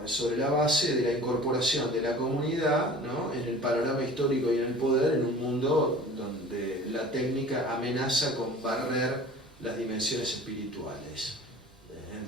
sobre la base de la incorporación de la comunidad, ¿no? En el panorama histórico y en el poder, en un mundo donde la técnica amenaza con barrer las dimensiones espirituales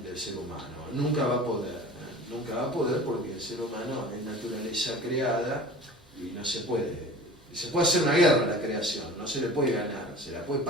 del ser humano. Nunca va a poder porque el ser humano es naturaleza creada y no se puede. Se puede hacer una guerra a la creación, no se le puede ganar, se la puede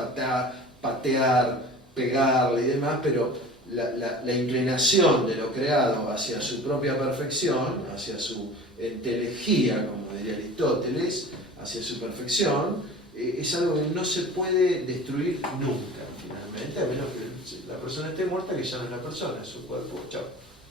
patear, pegarle y demás, pero la inclinación de lo creado hacia su propia perfección, hacia su entelejía, como diría Aristóteles, hacia su perfección, es algo que no se puede destruir nunca, finalmente, a menos que la persona esté muerta, que ya no es la persona, es su cuerpo, chao.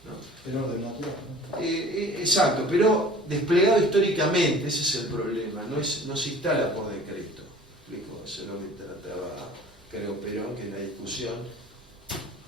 ¿No? Pero orden natural, ¿no? Exacto, pero desplegado históricamente, ese es el problema, no se instala por decreto. ¿Explico? Eso es lo que trataba, creo, Perón, que en la discusión,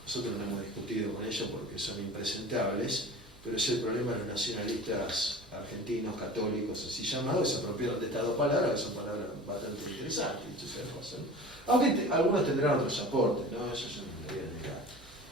nosotros no hemos discutido con ellos porque son impresentables, pero es el problema de los nacionalistas argentinos, católicos, así llamados, que se apropiaron de estas dos palabras, que son palabras bastante interesantes, dicho sea de paso, ¿no? Aunque algunos tendrán otros aportes, ¿no? Eso yo no lo voy a negar.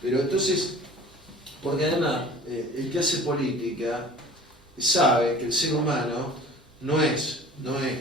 Pero entonces, porque además, el que hace política sabe que el ser humano no es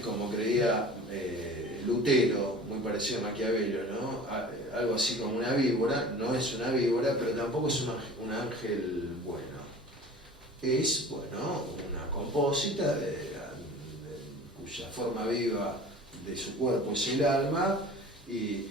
como creía Lutero, muy parecido a Maquiavelo, ¿no? Algo así como una víbora, no es una víbora, pero tampoco es un ángel bueno. Es, bueno, una compósita cuya forma viva de su cuerpo es el alma y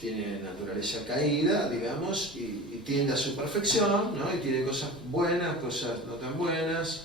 tiene naturaleza caída, digamos, y tiende a su perfección, ¿no? Y tiene cosas buenas, cosas no tan buenas.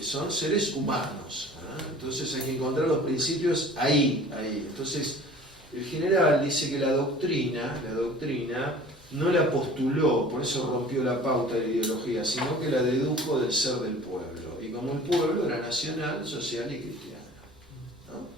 Son seres humanos, ¿eh? Entonces hay que encontrar los principios ahí. Entonces el general dice que la doctrina no la postuló, por eso rompió la pauta de la ideología, sino que la dedujo del ser del pueblo. Y como el pueblo era nacional, social y cristiano, ¿no?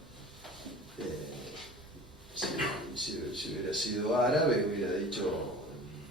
Si hubiera sido árabe, hubiera dicho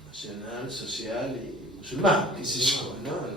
nacional, social y musulmán, qué sé yo, ¿no?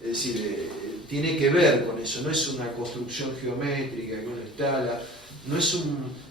Es decir, tiene que ver con eso, no es una construcción geométrica que uno instala, no es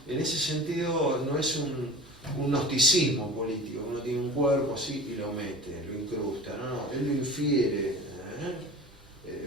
en ese sentido no es un gnosticismo político, uno tiene un cuerpo así y lo mete, lo incrusta, no, él lo infiere.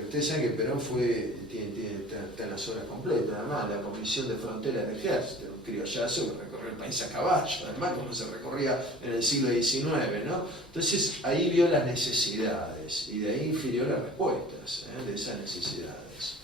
Ustedes saben que Perón está en las horas completas, además, la Comisión de Frontera del Ejército, un criollazo que recorrió el país a caballo, además como se recorría en el siglo XIX, ¿no? Entonces ahí vio las necesidades y de ahí infirió las respuestas de esas necesidades.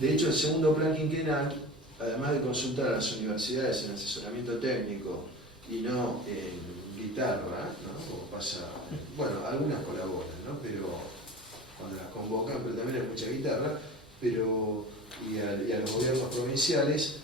De hecho, el segundo plan quinquenal, además de consultar a las universidades en asesoramiento técnico y no en guitarra, ¿no? Como pasa, bueno, algunas colaboran, ¿no? Pero cuando las convocan, pero también hay mucha guitarra, y a los gobiernos provinciales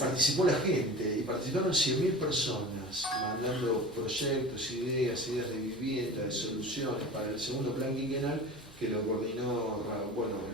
participó la gente, y participaron 100.000 personas, mandando proyectos, ideas de vivienda, de soluciones para el segundo plan quinquenal, que lo coordinó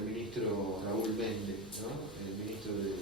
el ministro Raúl Méndez, ¿no? El ministro de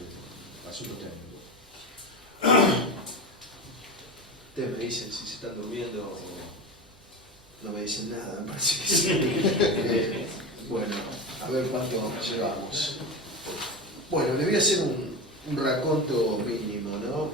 Asuntos Técnicos. Ustedes me dicen si se están durmiendo o no me dicen nada, me parece que sí. Bueno, a ver cuánto llevamos. Bueno, le voy a hacer un raconto mínimo, ¿no?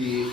Y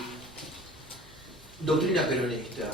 doctrina peronista,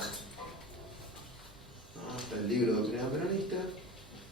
¿no? Está el libro Doctrina Peronista.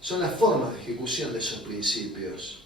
Son las formas de ejecución de esos principios.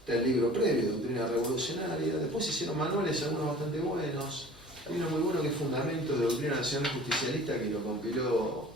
Está el libro previo, Doctrina Revolucionaria. Después se hicieron manuales, algunos bastante buenos. Hay uno muy bueno que es Fundamento de Doctrina Nacional Justicialista, que lo compiló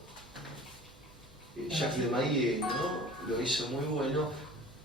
Jacques de Maillet, ¿no? Lo hizo muy bueno.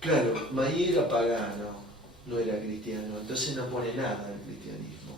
Claro, Maillet era pagano, no era cristiano, entonces no pone nada del cristianismo,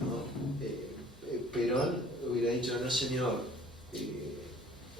¿no? Perón hubiera dicho, no señor,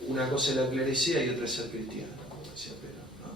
una cosa es la clerecía y otra es ser cristiano, como decía Perón, ¿no?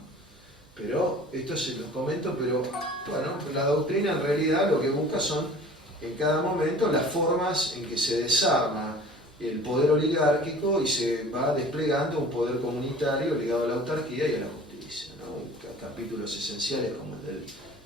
Pero, esto se los comento, pero bueno, la doctrina en realidad lo que busca son en cada momento las formas en que se desarma el poder oligárquico y se va desplegando un poder comunitario ligado a la autarquía y a la justicia, ¿no? Capítulos esenciales como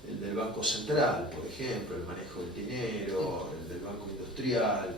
el del Banco Central, por ejemplo, el manejo del dinero, el del Banco Industrial,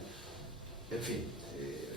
en fin,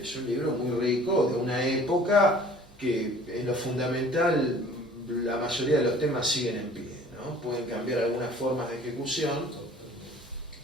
es un libro muy rico de una época que en lo fundamental la mayoría de los temas siguen en pie, ¿no? Pueden cambiar algunas formas de ejecución,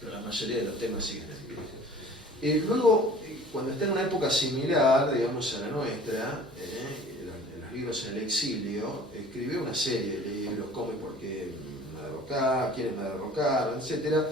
pero la mayoría de los temas siguen en pie. Luego, cuando está en una época similar, digamos, a la nuestra, en los libros en el exilio, escribió una serie de libros, Cómo y por qué me derrocar, quiénes me derrocaron, etc.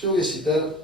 Yo voy a citar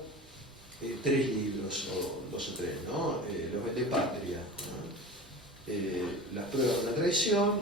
3 libros, o 2 o 3, ¿no? Los Vendepatria, ¿no? Las pruebas de una traición.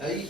Ahí,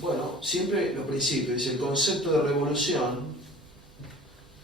bueno, siempre los principios. Dice, el concepto de revolución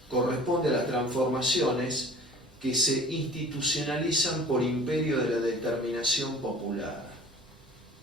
corresponde a las transformaciones que se institucionalizan por imperio de la determinación popular.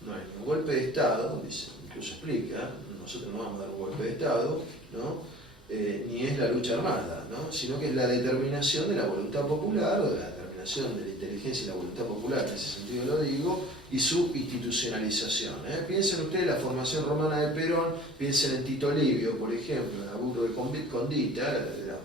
No hay un golpe de Estado, dice, incluso explica, nosotros no vamos a dar un golpe de Estado, ¿no? Ni es la lucha armada, ¿no? Sino que es la determinación de la voluntad popular, o de la determinación de la inteligencia y la voluntad popular, en ese sentido lo digo, y su institucionalización. Piensen ustedes la formación romana de Perón, piensen en Tito Livio, por ejemplo, en el Burro de Condita, la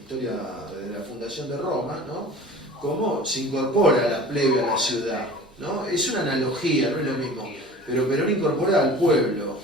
historia de la fundación de Roma, ¿no? Cómo se incorpora la plebe a la ciudad, ¿no? Es una analogía, no es lo mismo, pero Perón incorpora al pueblo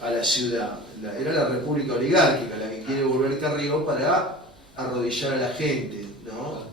a la ciudad. Era la república oligárquica la que quiere volver Carrió para arrodillar a la gente, ¿no?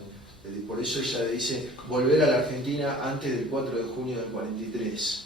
Por eso ella dice volver a la Argentina antes del 4 de junio del 43,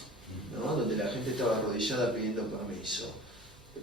¿no? Donde la gente estaba arrodillada pidiendo permiso.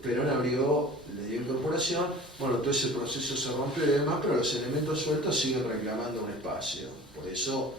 Perón abrió, le dio incorporación, bueno, todo ese proceso se rompió y demás, pero los elementos sueltos siguen reclamando un espacio. Por eso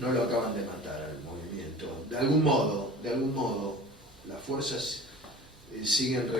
no lo acaban de matar al movimiento. De algún modo, las fuerzas siguen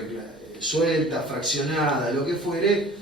sueltas, fraccionadas, lo que fuere.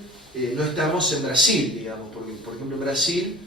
No estamos en Brasil, digamos, porque por ejemplo en Brasil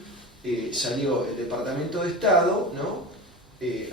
salió el Departamento de Estado, ¿no?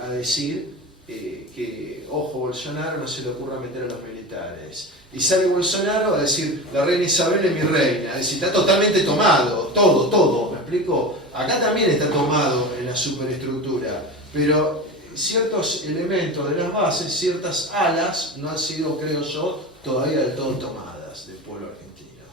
A decir que, ojo, Bolsonaro no se le ocurra meter a los militares militares. Y sale Bolsonaro a decir, la reina Isabel es mi reina. Es decir, está totalmente tomado, todo, ¿me explico? Acá también está tomado en la superestructura, pero ciertos elementos de las bases, ciertas alas, no han sido, creo yo, todavía del todo tomadas del pueblo argentino.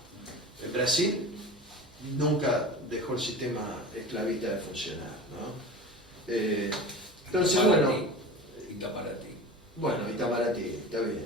En Brasil nunca dejó el sistema esclavista de funcionar, ¿no? Entonces, bueno... Itamaraty. Bueno, Itamaraty, está bien.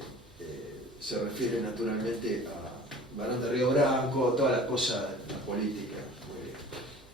Se refiere naturalmente a Barón de Río Branco, todas las cosas de la política. Muy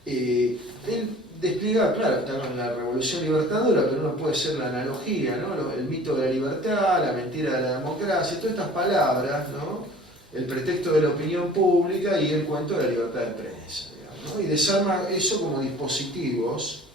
bien. Él despliega, claro, está con la Revolución Libertadora, pero no puede ser la analogía, ¿no? El mito de la libertad, la mentira de la democracia, todas estas palabras, ¿no? El pretexto de la opinión pública y el cuento de la libertad de prensa, digamos, ¿no? Y desarma eso como dispositivos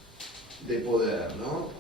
de poder, ¿no?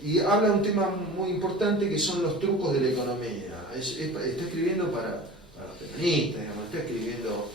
Y habla de un tema muy importante que son los trucos de la economía. Está escribiendo para los peronistas, digamos, está escribiendo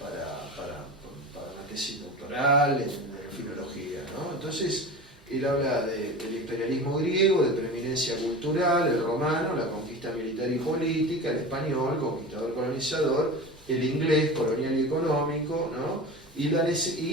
para una tesis doctoral en filología, ¿no? Entonces, él habla del imperialismo griego, de preeminencia cultural, el romano, la conquista militar y política, el español, conquistador colonizador, el inglés, colonial y económico, ¿no? Y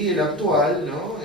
el actual, ¿no?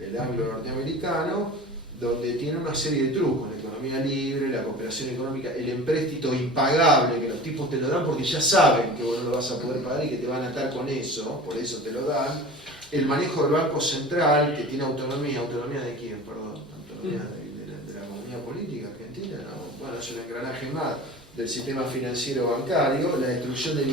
El anglo norteamericano, donde tiene una serie de trucos, la economía libre, la cooperación económica, el empréstito impagable, que los tipos te lo dan porque ya saben que vos no lo vas a poder pagar y que te van a atar con eso, por eso te lo dan, el manejo del Banco Central, que tiene autonomía de quién, perdón, autonomía de la economía política argentina, ¿no? Bueno, es un engranaje más del sistema financiero bancario, la destrucción de la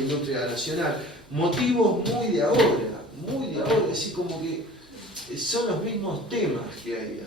industria nacional, motivos muy de ahora, así como que son los mismos temas que hay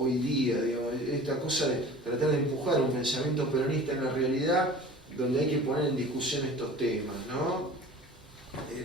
hoy día, digamos, esta cosa de tratar de empujar un pensamiento peronista en la realidad, donde hay que poner en discusión estos temas, ¿no?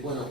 Bueno,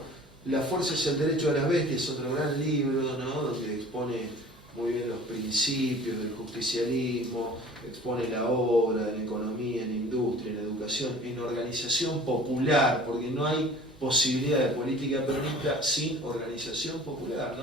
La fuerza es el derecho de las bestias, otro gran libro, ¿no? Donde expone muy bien los principios del justicialismo, expone la obra de la economía, en la industria, en la educación, en organización popular, porque no hay posibilidad de política peronista sin organización popular,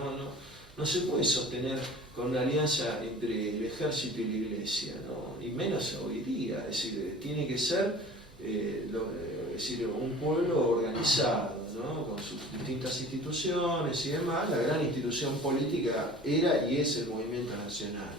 no se puede sostener con una alianza entre el ejército y la iglesia, ¿no? Y menos hoy día, es decir, tiene que ser un pueblo organizado, ¿no? Con sus distintas instituciones y demás. La gran institución política era y es el movimiento nacional,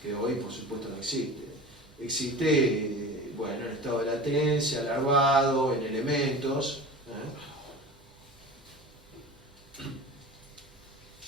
que hoy por supuesto no existe. Existe, en estado de latencia, alargado, en elementos.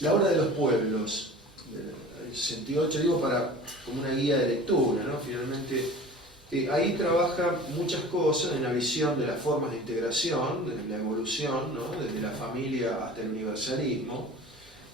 La obra de los pueblos, el 68, digo, como una guía de lectura, ¿no? Finalmente, ahí trabaja muchas cosas en la visión de las formas de integración, de la evolución, ¿no? Desde la familia hasta el universalismo.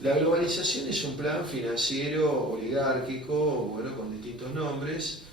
La globalización es un plan financiero oligárquico, con distintos nombres,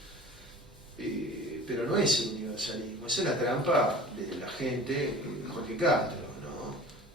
pero no es el universalismo, esa es la trampa de la gente, Jorge Castro.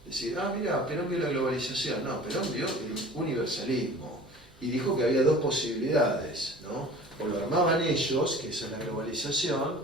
Decir, mira, Perón vio la globalización. No, Perón vio el universalismo y dijo que había dos posibilidades, ¿no? O lo armaban ellos, que esa es la globalización,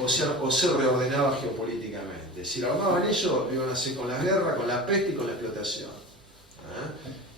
o se reordenaba geopolíticamente. Si lo armaban ellos, lo iban a hacer con las guerras, con la peste y con la explotación.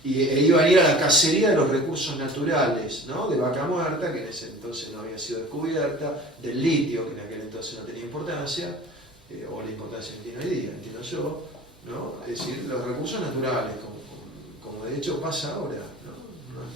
Y iban a ir a la cacería de los recursos naturales, ¿no? De Vaca Muerta, que en ese entonces no había sido descubierta, del litio, que en aquel entonces no tenía importancia, o la importancia que tiene hoy día, entiendo yo, ¿no? Es decir, los recursos naturales, como de hecho pasa ahora, ¿no?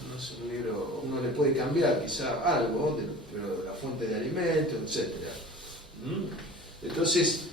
No es un libro, uno le puede cambiar quizá algo, pero la fuente de alimentos, etc. Entonces,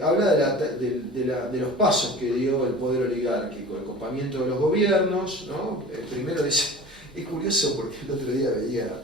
habla de los pasos que dio el poder oligárquico, el copamiento de los gobiernos, ¿no? Primero dice, es curioso porque el otro día veía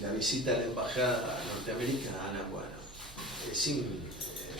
la visita a la embajada norteamericana,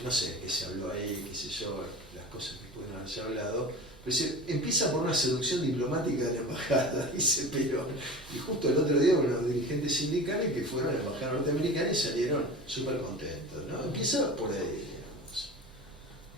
no sé qué se habló ahí, qué sé yo, las cosas que pueden haberse hablado, pero empieza por una seducción diplomática de la embajada, dice Perón, y justo el otro día unos dirigentes sindicales que fueron a la embajada norteamericana y salieron súper contentos, ¿no? Empieza por ahí, digamos.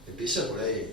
Empieza por ahí,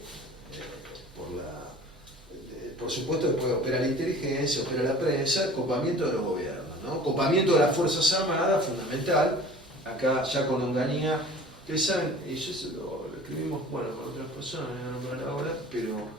por supuesto después opera la inteligencia, opera la prensa, copamiento de los gobiernos, ¿no? Copamiento de las Fuerzas Armadas, fundamental, acá ya con Onganía. Ustedes saben, y eso lo escribimos con otras personas, no nombrar ahora, pero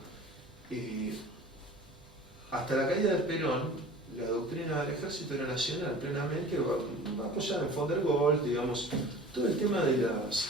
hasta la caída de Perón, la doctrina del Ejército era nacional plenamente, va a apoyar en von der Goltz, digamos, todo el tema de los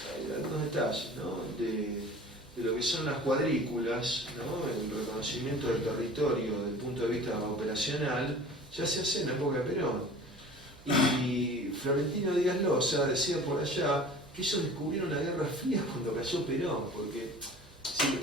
detalles, ¿no? de lo que son las cuadrículas, ¿no? El reconocimiento del territorio desde el punto de vista operacional, ya se hace en la época de Perón. Y Florentino Díaz Loza decía por allá que ellos descubrieron la Guerra Fría cuando cayó Perón, porque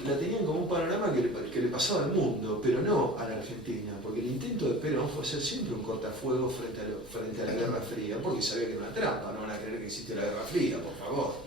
la tenían como un panorama que le pasaba al mundo, pero no a la Argentina, porque el intento de Perón fue hacer siempre un cortafuego frente a la Guerra Fría, porque sabía que era una trampa, no van a creer que existe la Guerra Fría, por favor.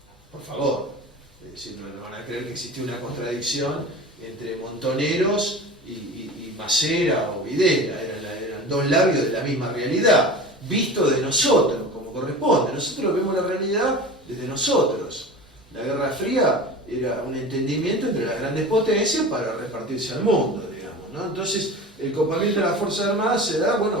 Por favor. Es decir, no van a creer que existía una contradicción entre Montoneros y Macera o Videla, eran dos labios de la misma realidad, visto de nosotros, como corresponde. Nosotros vemos la realidad desde nosotros. La Guerra Fría era un entendimiento entre las grandes potencias para repartirse al mundo, digamos, ¿no? Entonces, el copamiento de las Fuerzas Armadas se da, bueno,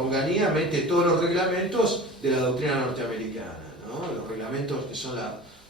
Onganía mete todos los reglamentos de la doctrina norteamericana, ¿no? Los reglamentos que son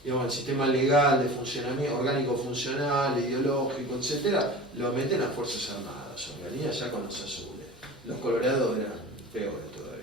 digamos, el sistema legal de funcionamiento, orgánico funcional, ideológico, etcétera, lo meten las Fuerzas Armadas. Onganía ya con los azules. Los colorados eran peores todavía.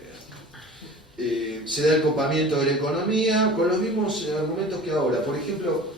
Se da el copamiento de la economía con los mismos argumentos que ahora. Por ejemplo,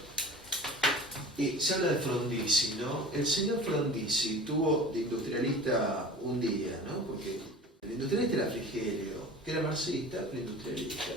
se habla de Frondizi, ¿no? El señor Frondizi tuvo de industrialista un día, ¿no? Porque el industrialista era Frigerio, que era marxista, pero industrialista.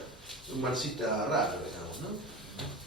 Un marxista raro, digamos, ¿no?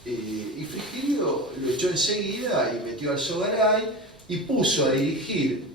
Y Frigerio lo echó enseguida y metió al Sogaray y puso a dirigir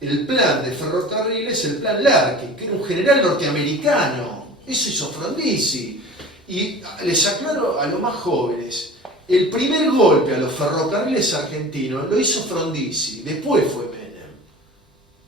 el plan de ferrocarriles, el plan Larkin, que era un general norteamericano. Eso hizo Frondizi. Y les aclaro a los más jóvenes, el primer golpe a los ferrocarriles argentinos lo hizo Frondizi, después fue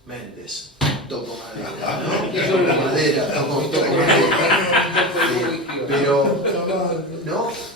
Méndez. Tocó madera, ¿no? Tocó madera, tocó madera.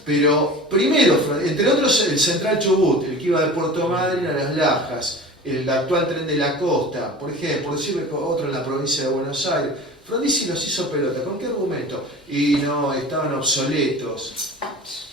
Pero primero, entre otros, el Central Chubut, el que iba de Puerto Madryn a Las Lajas, el actual tren de la costa, por ejemplo, por decirle otro en la provincia de Buenos Aires. Frondizi los hizo pelota. ¿Con qué argumento? Y no, estaban obsoletos.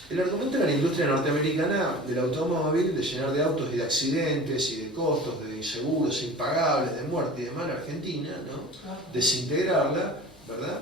El argumento era la industria norteamericana del automóvil, de llenar de autos y de accidentes y de costos, de inseguros impagables, de muerte y demás la Argentina, ¿no? Desintegrarla, ¿verdad?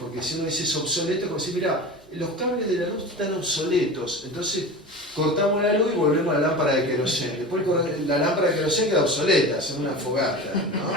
Porque si uno dice es obsoleto, es como decir, mira, los cables de la luz están obsoletos, entonces cortamos la luz y volvemos a la lámpara de queroseno. Después la lámpara de queroseno queda obsoleta, hacemos una fogata, ¿no?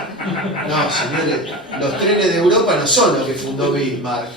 No, señores, los trenes de Europa no son los que fundó Bismarck.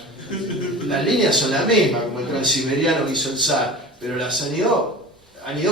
Las líneas son las mismas, como el transiberiano que hizo el zar, pero las han ido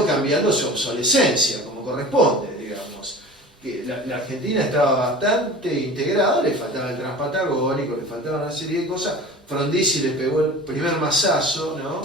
cambiando su obsolescencia, como corresponde, digamos. Que la Argentina estaba bastante integrada, le faltaba el transpatagónico, le faltaba una serie de cosas. Frondizi le pegó el primer mazazo, ¿no?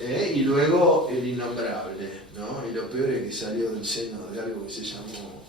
Y luego el innombrable, ¿no? Y lo peor es que salió del seno de algo que se llamó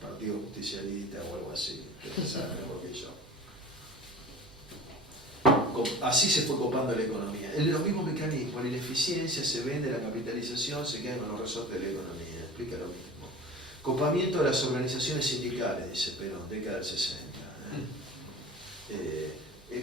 Partido Justicialista o algo así, que sabe mejor que yo. Así se fue copando la economía. Los mismos mecanismos, la ineficiencia se vende, la capitalización se queda con los resortes de la economía. Explica lo mismo. Copamiento de las organizaciones sindicales, dice Perón, década del 60.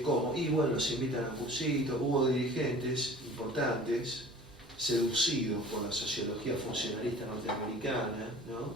¿Cómo? Y bueno, los invitan a cursitos, hubo dirigentes importantes, seducidos por la sociología funcionalista norteamericana, ¿no?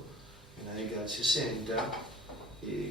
En la década del 60.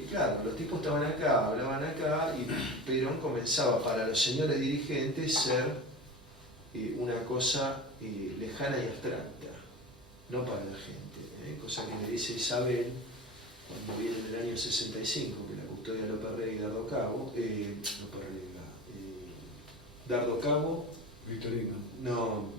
Claro, los tipos estaban acá, hablaban acá, y Perón comenzaba para los señores dirigentes ser una cosa lejana y abstracta, no para la gente, cosa que me dice Isabel cuando viene en el año 65, que la custodia López Rega y Dardo Cabo, Dardo Cabo, Victorino. no,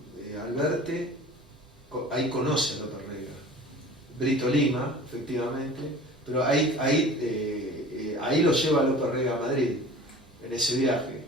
Alberte, ahí conoce a López Rega, Brito Lima, efectivamente. Pero ahí lo lleva López Rega a Madrid, en ese viaje.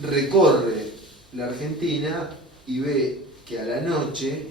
Recorre la Argentina y ve que a la noche,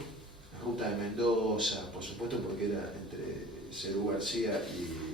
la ruta de Mendoza, por supuesto porque era entre Cerú García y...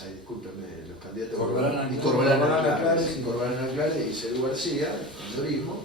Ay, discúlpenme, los candidatos... Corbalán Aclares y Cerú García, el turismo.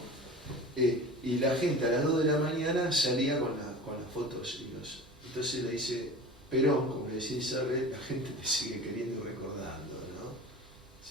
Y la gente a las 2 de la mañana salía con las fotos y los... Entonces le dice Perón, como le decía Isabel, la gente te sigue queriendo y recordando, ¿no?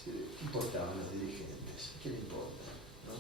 ¿Qué importaban los dirigentes? ¿Qué le importa? ¿No?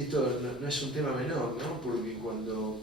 esto no es un tema menor, ¿no? Porque cuando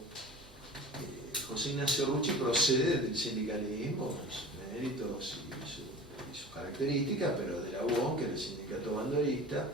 José Ignacio Rucci procede del sindicalismo, con sus méritos y sus características, pero de la UON, que es el sindicato bandolista,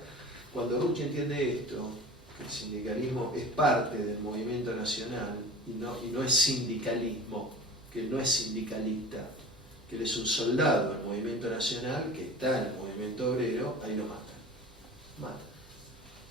cuando Rucci entiende esto, que el sindicalismo es parte del movimiento nacional y no es sindicalismo, que él no es sindicalista, que él es un soldado del movimiento nacional, que está en el movimiento obrero, ahí lo mata.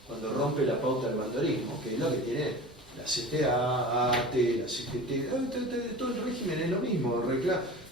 Cuando rompe la pauta del bandolismo, que es lo que tiene la CTA, AT, la CGT, todo el régimen es lo mismo,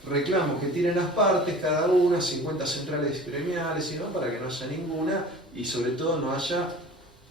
reclamos que tienen las partes, cada una, 50 centrales gremiales, y no, para que no haya ninguna, y sobre todo no haya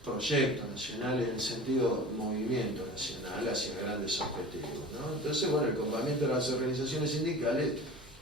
proyecto nacional en el sentido movimiento nacional hacia grandes objetivos, ¿no? Entonces, bueno, el copamiento de las organizaciones sindicales,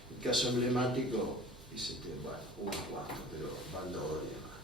el caso emblemático, dice que, bueno, unos cuantos, pero Baldor y demás,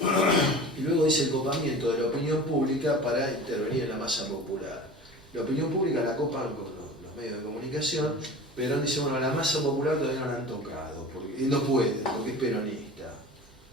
¿no? Y luego dice el copamiento de la opinión pública para intervenir en la masa popular. La opinión pública la copan con los medios de comunicación, pero dice, bueno, la masa popular todavía no la han tocado, y no puede, porque es peronista.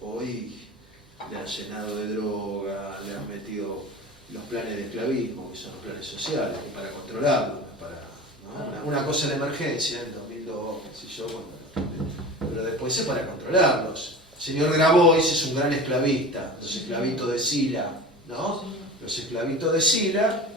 Hoy le han llenado de droga, le han metido los planes de esclavismo, que son los planes sociales, que para controlarlo, ¿no? Una cosa en la emergencia, en 2002, qué sé yo, pero después es para controlarlos. El señor Grabois es un gran esclavista, los esclavitos de Sila, ¿no? Los esclavitos de Sila,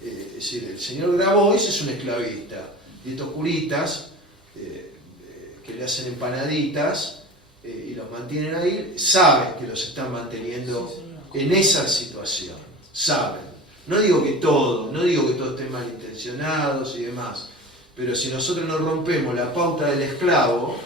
es decir, el señor Grabois es un esclavista, y estos curitas que le hacen empanaditas, y los mantienen ahí, saben que los están manteniendo en esa situación, saben. No digo que todos estén malintencionados y demás, pero si nosotros no rompemos la pauta del esclavo,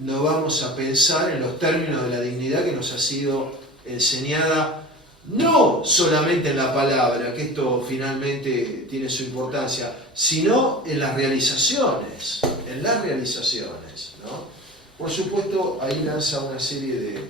no vamos a pensar en los términos de la dignidad que nos ha sido enseñada, no solamente en la palabra, que esto finalmente tiene su importancia, sino en las realizaciones, ¿no? Por supuesto, ahí lanza una serie de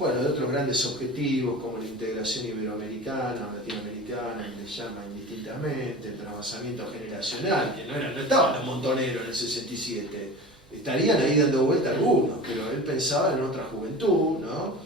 otros grandes objetivos, como la integración iberoamericana o latinoamericana, y le llama indistintamente, el trasvasamiento generacional, que no estaban los montoneros en el 67, estarían ahí dando vuelta algunos, pero él pensaba en otra juventud, ¿no?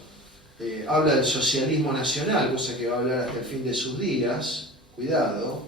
Habla del socialismo nacional, cosa que va a hablar hasta el fin de sus días, cuidado,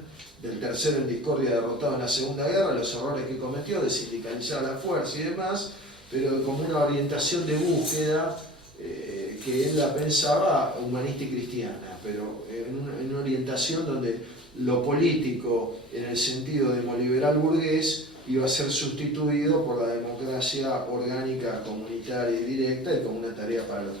del tercero en discordia derrotado en la Segunda Guerra, los errores que cometió, de sindicalizar la fuerza y demás, pero como una orientación de búsqueda que él la pensaba humanista y cristiana, pero en una orientación donde lo político, en el sentido demoliberal burgués, iba a ser sustituido por la democracia orgánica, comunitaria y directa, y como una tarea para los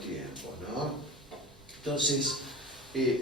tiempos, ¿no? Entonces,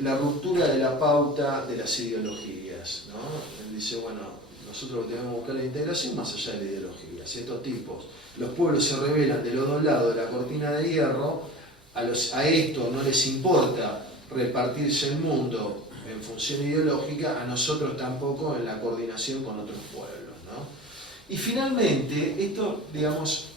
la ruptura de la pauta de las ideologías, ¿no? Él dice, bueno, nosotros tenemos que buscar la integración más allá de la ideología. Si estos tipos, los pueblos se rebelan de los dos lados de la cortina de hierro, a esto no les importa repartirse el mundo en función ideológica, a nosotros tampoco en la coordinación con otros pueblos, ¿no? Y finalmente, esto, digamos,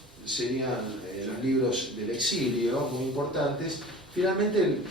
serían los libros del exilio, muy importantes. Finalmente, el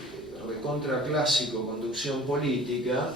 recontra clásico Conducción Política,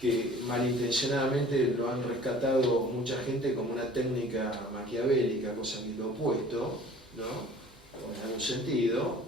que malintencionadamente lo han rescatado mucha gente como una técnica maquiavélica, cosa que es lo opuesto, ¿no? En algún sentido,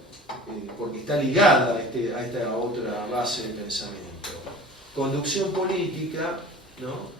porque está ligada a esta otra base del pensamiento. Conducción política, ¿no?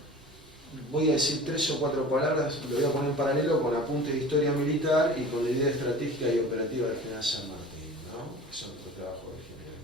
Voy a decir 3 o 4 palabras, lo voy a poner en paralelo con Apuntes de Historia Militar y con la idea estratégica y operativa del general San Martín, ¿no? Que son otros trabajos del general.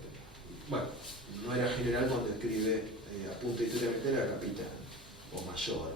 Bueno, no era general cuando escribe Apuntes de Historia Militar, era capitán o mayor.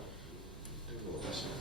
Tengo razón.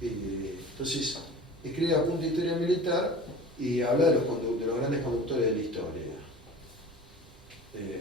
Entonces, escribe Apuntes de Historia Militar y habla de los grandes conductores de la historia.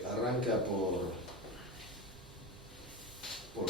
Arranca por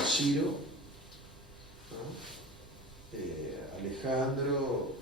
Ciro, ¿no? Alejandro,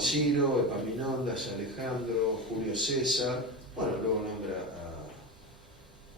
Ciro, Epaminondas, Alejandro, Julio César, bueno, luego nombra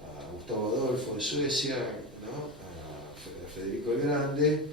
a Gustavo Adolfo de Suecia, ¿no? A Federico el Grande,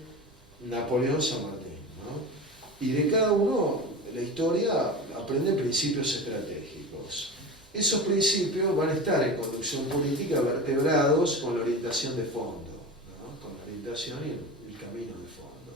Napoleón, San Martín, ¿no? Y de cada uno, la historia aprende principios estratégicos. Esos principios van a estar en conducción política vertebrados con la orientación de fondo, ¿no? Con la orientación y el camino de fondo.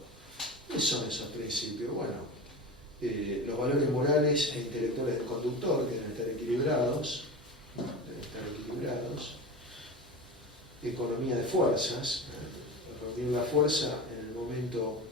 ¿Qué son esos principios? Bueno, los valores morales e intelectuales del conductor, que deben estar equilibrados, economía de fuerzas, reunir la fuerza en el momento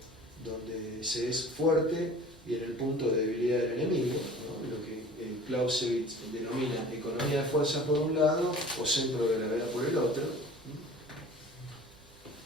donde se es fuerte y en el punto de debilidad del enemigo, ¿no? Lo que Clausewitz denomina economía de fuerzas por un lado o centro de gravedad por el otro.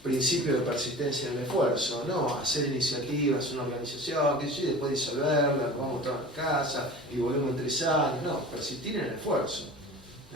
Principio de persistencia en el esfuerzo, no hacer iniciativas, una organización, que sí, después disolverla, nos vamos a todas las casas y volvemos en 3 años, no, persistir en el esfuerzo.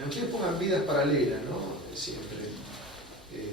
Ustedes pongan vidas paralelas, ¿no? Siempre.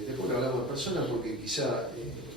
Después lo hablamos de personas porque quizá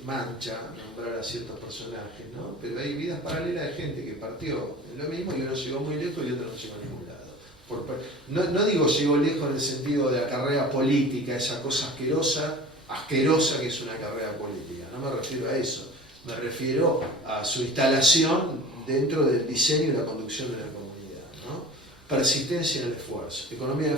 mancha nombrar a ciertos personajes, ¿no? Pero hay vidas paralelas de gente que partió en lo mismo y uno llegó muy lejos y otro no llegó a ningún lado. No digo llegó lejos en el sentido de la carrera política, esa cosa asquerosa que es una carrera política, no me refiero a eso, me refiero a su instalación dentro del diseño y la conducción de la comunidad, ¿no? Persistencia en el esfuerzo, economía de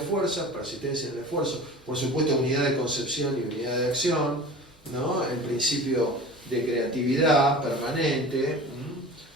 fuerza, persistencia en el esfuerzo, por supuesto unidad de concepción y unidad de acción, ¿no? El principio de creatividad permanente,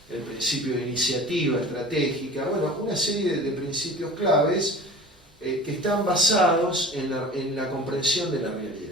el principio de iniciativa estratégica, bueno, una serie de principios claves que están basados en la comprensión de la realidad.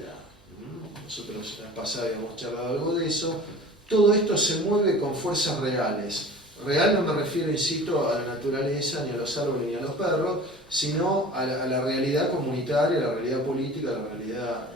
Nosotros en la pasada habíamos charlado algo de eso. Todo esto se mueve con fuerzas reales. Real no me refiero, insisto, a la naturaleza, ni a los árboles, ni a los perros, sino a la realidad comunitaria, a la realidad política, a la realidad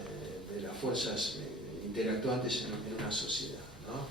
de las fuerzas interactuantes en una sociedad, ¿no?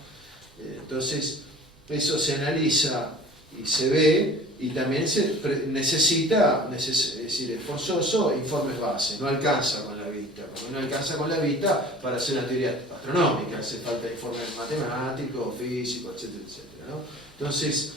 Entonces, eso se analiza y se ve, y también se necesita, es decir, es forzoso, informes base, no alcanza con la vista, porque no alcanza con la vista para hacer una teoría astronómica, hace falta informes matemáticos, físicos, etcétera, etcétera, ¿no? Entonces,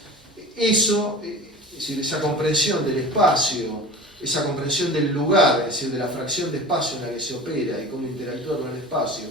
eso, es decir, esa comprensión del espacio, esa comprensión del lugar, es decir, de la fracción de espacio en la que se opera y cómo interactúa con el espacio,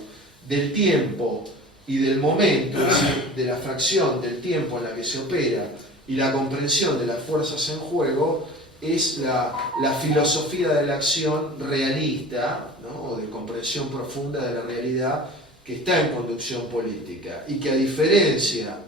del tiempo y del momento, es decir, de la fracción del tiempo en la que se opera y la comprensión de las fuerzas en juego, es la filosofía de la acción realista, ¿no? O de comprensión profunda de la realidad que está en conducción política y que, a diferencia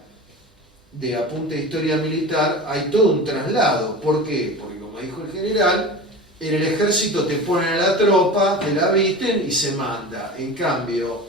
de apunte de historia militar, hay todo un traslado. ¿Por qué? Porque, como dijo el general, en el ejército te ponen a la tropa, te la visten y se manda. En cambio,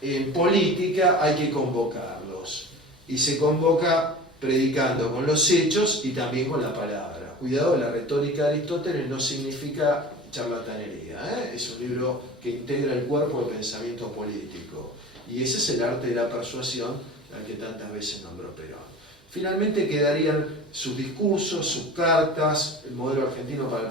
en política hay que convocarlos. Y se convoca predicando con los hechos y también con la palabra. Cuidado, la retórica de Aristóteles no significa charlatanería, ¿eh? Es un libro que integra el cuerpo del pensamiento político. Y ese es el arte de la persuasión al que tantas veces nombró Perón. Finalmente quedarían sus discursos, sus cartas, el modelo argentino para el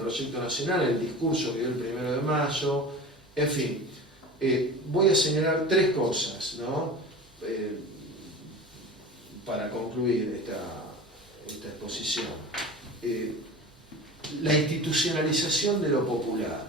proyecto nacional, el discurso que dio el 1 de mayo, en fin. Voy a señalar 3 cosas, ¿no? Para concluir esta exposición. La institucionalización de lo popular,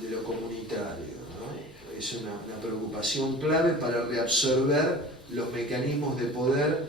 de lo comunitario, ¿no? Es una preocupación clave para reabsorber los mecanismos de poder,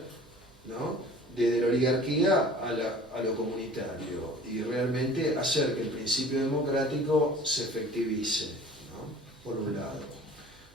¿no? Desde la oligarquía a lo comunitario y realmente hacer que el principio democrático se efectivice, ¿no? Por un lado.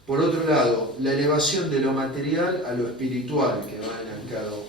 Por otro lado, la elevación de lo material a lo espiritual que va enancado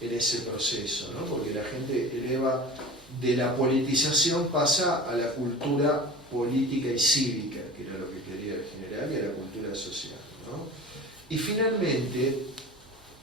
en ese proceso, ¿no? Porque la gente eleva de la politización, pasa a la cultura política y cívica, que era lo que quería el general, y a la cultura social, ¿no? Y finalmente,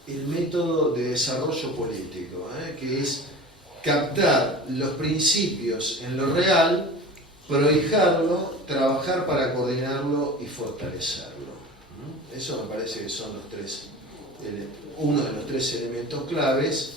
el método de desarrollo político, que es captar los principios en lo real, prohijarlo, trabajar para coordinarlo y fortalecerlo. Eso me parece que son uno de los 3 elementos claves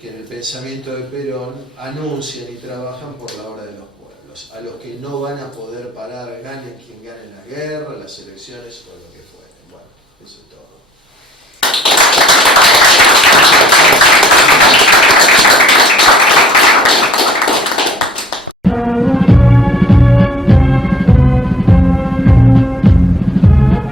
que en el pensamiento de Perón anuncian y trabajan por la obra de los pueblos, a los que no van a poder parar, gane quien gane la guerra, las elecciones o lo que fuere. Bueno, eso es todo.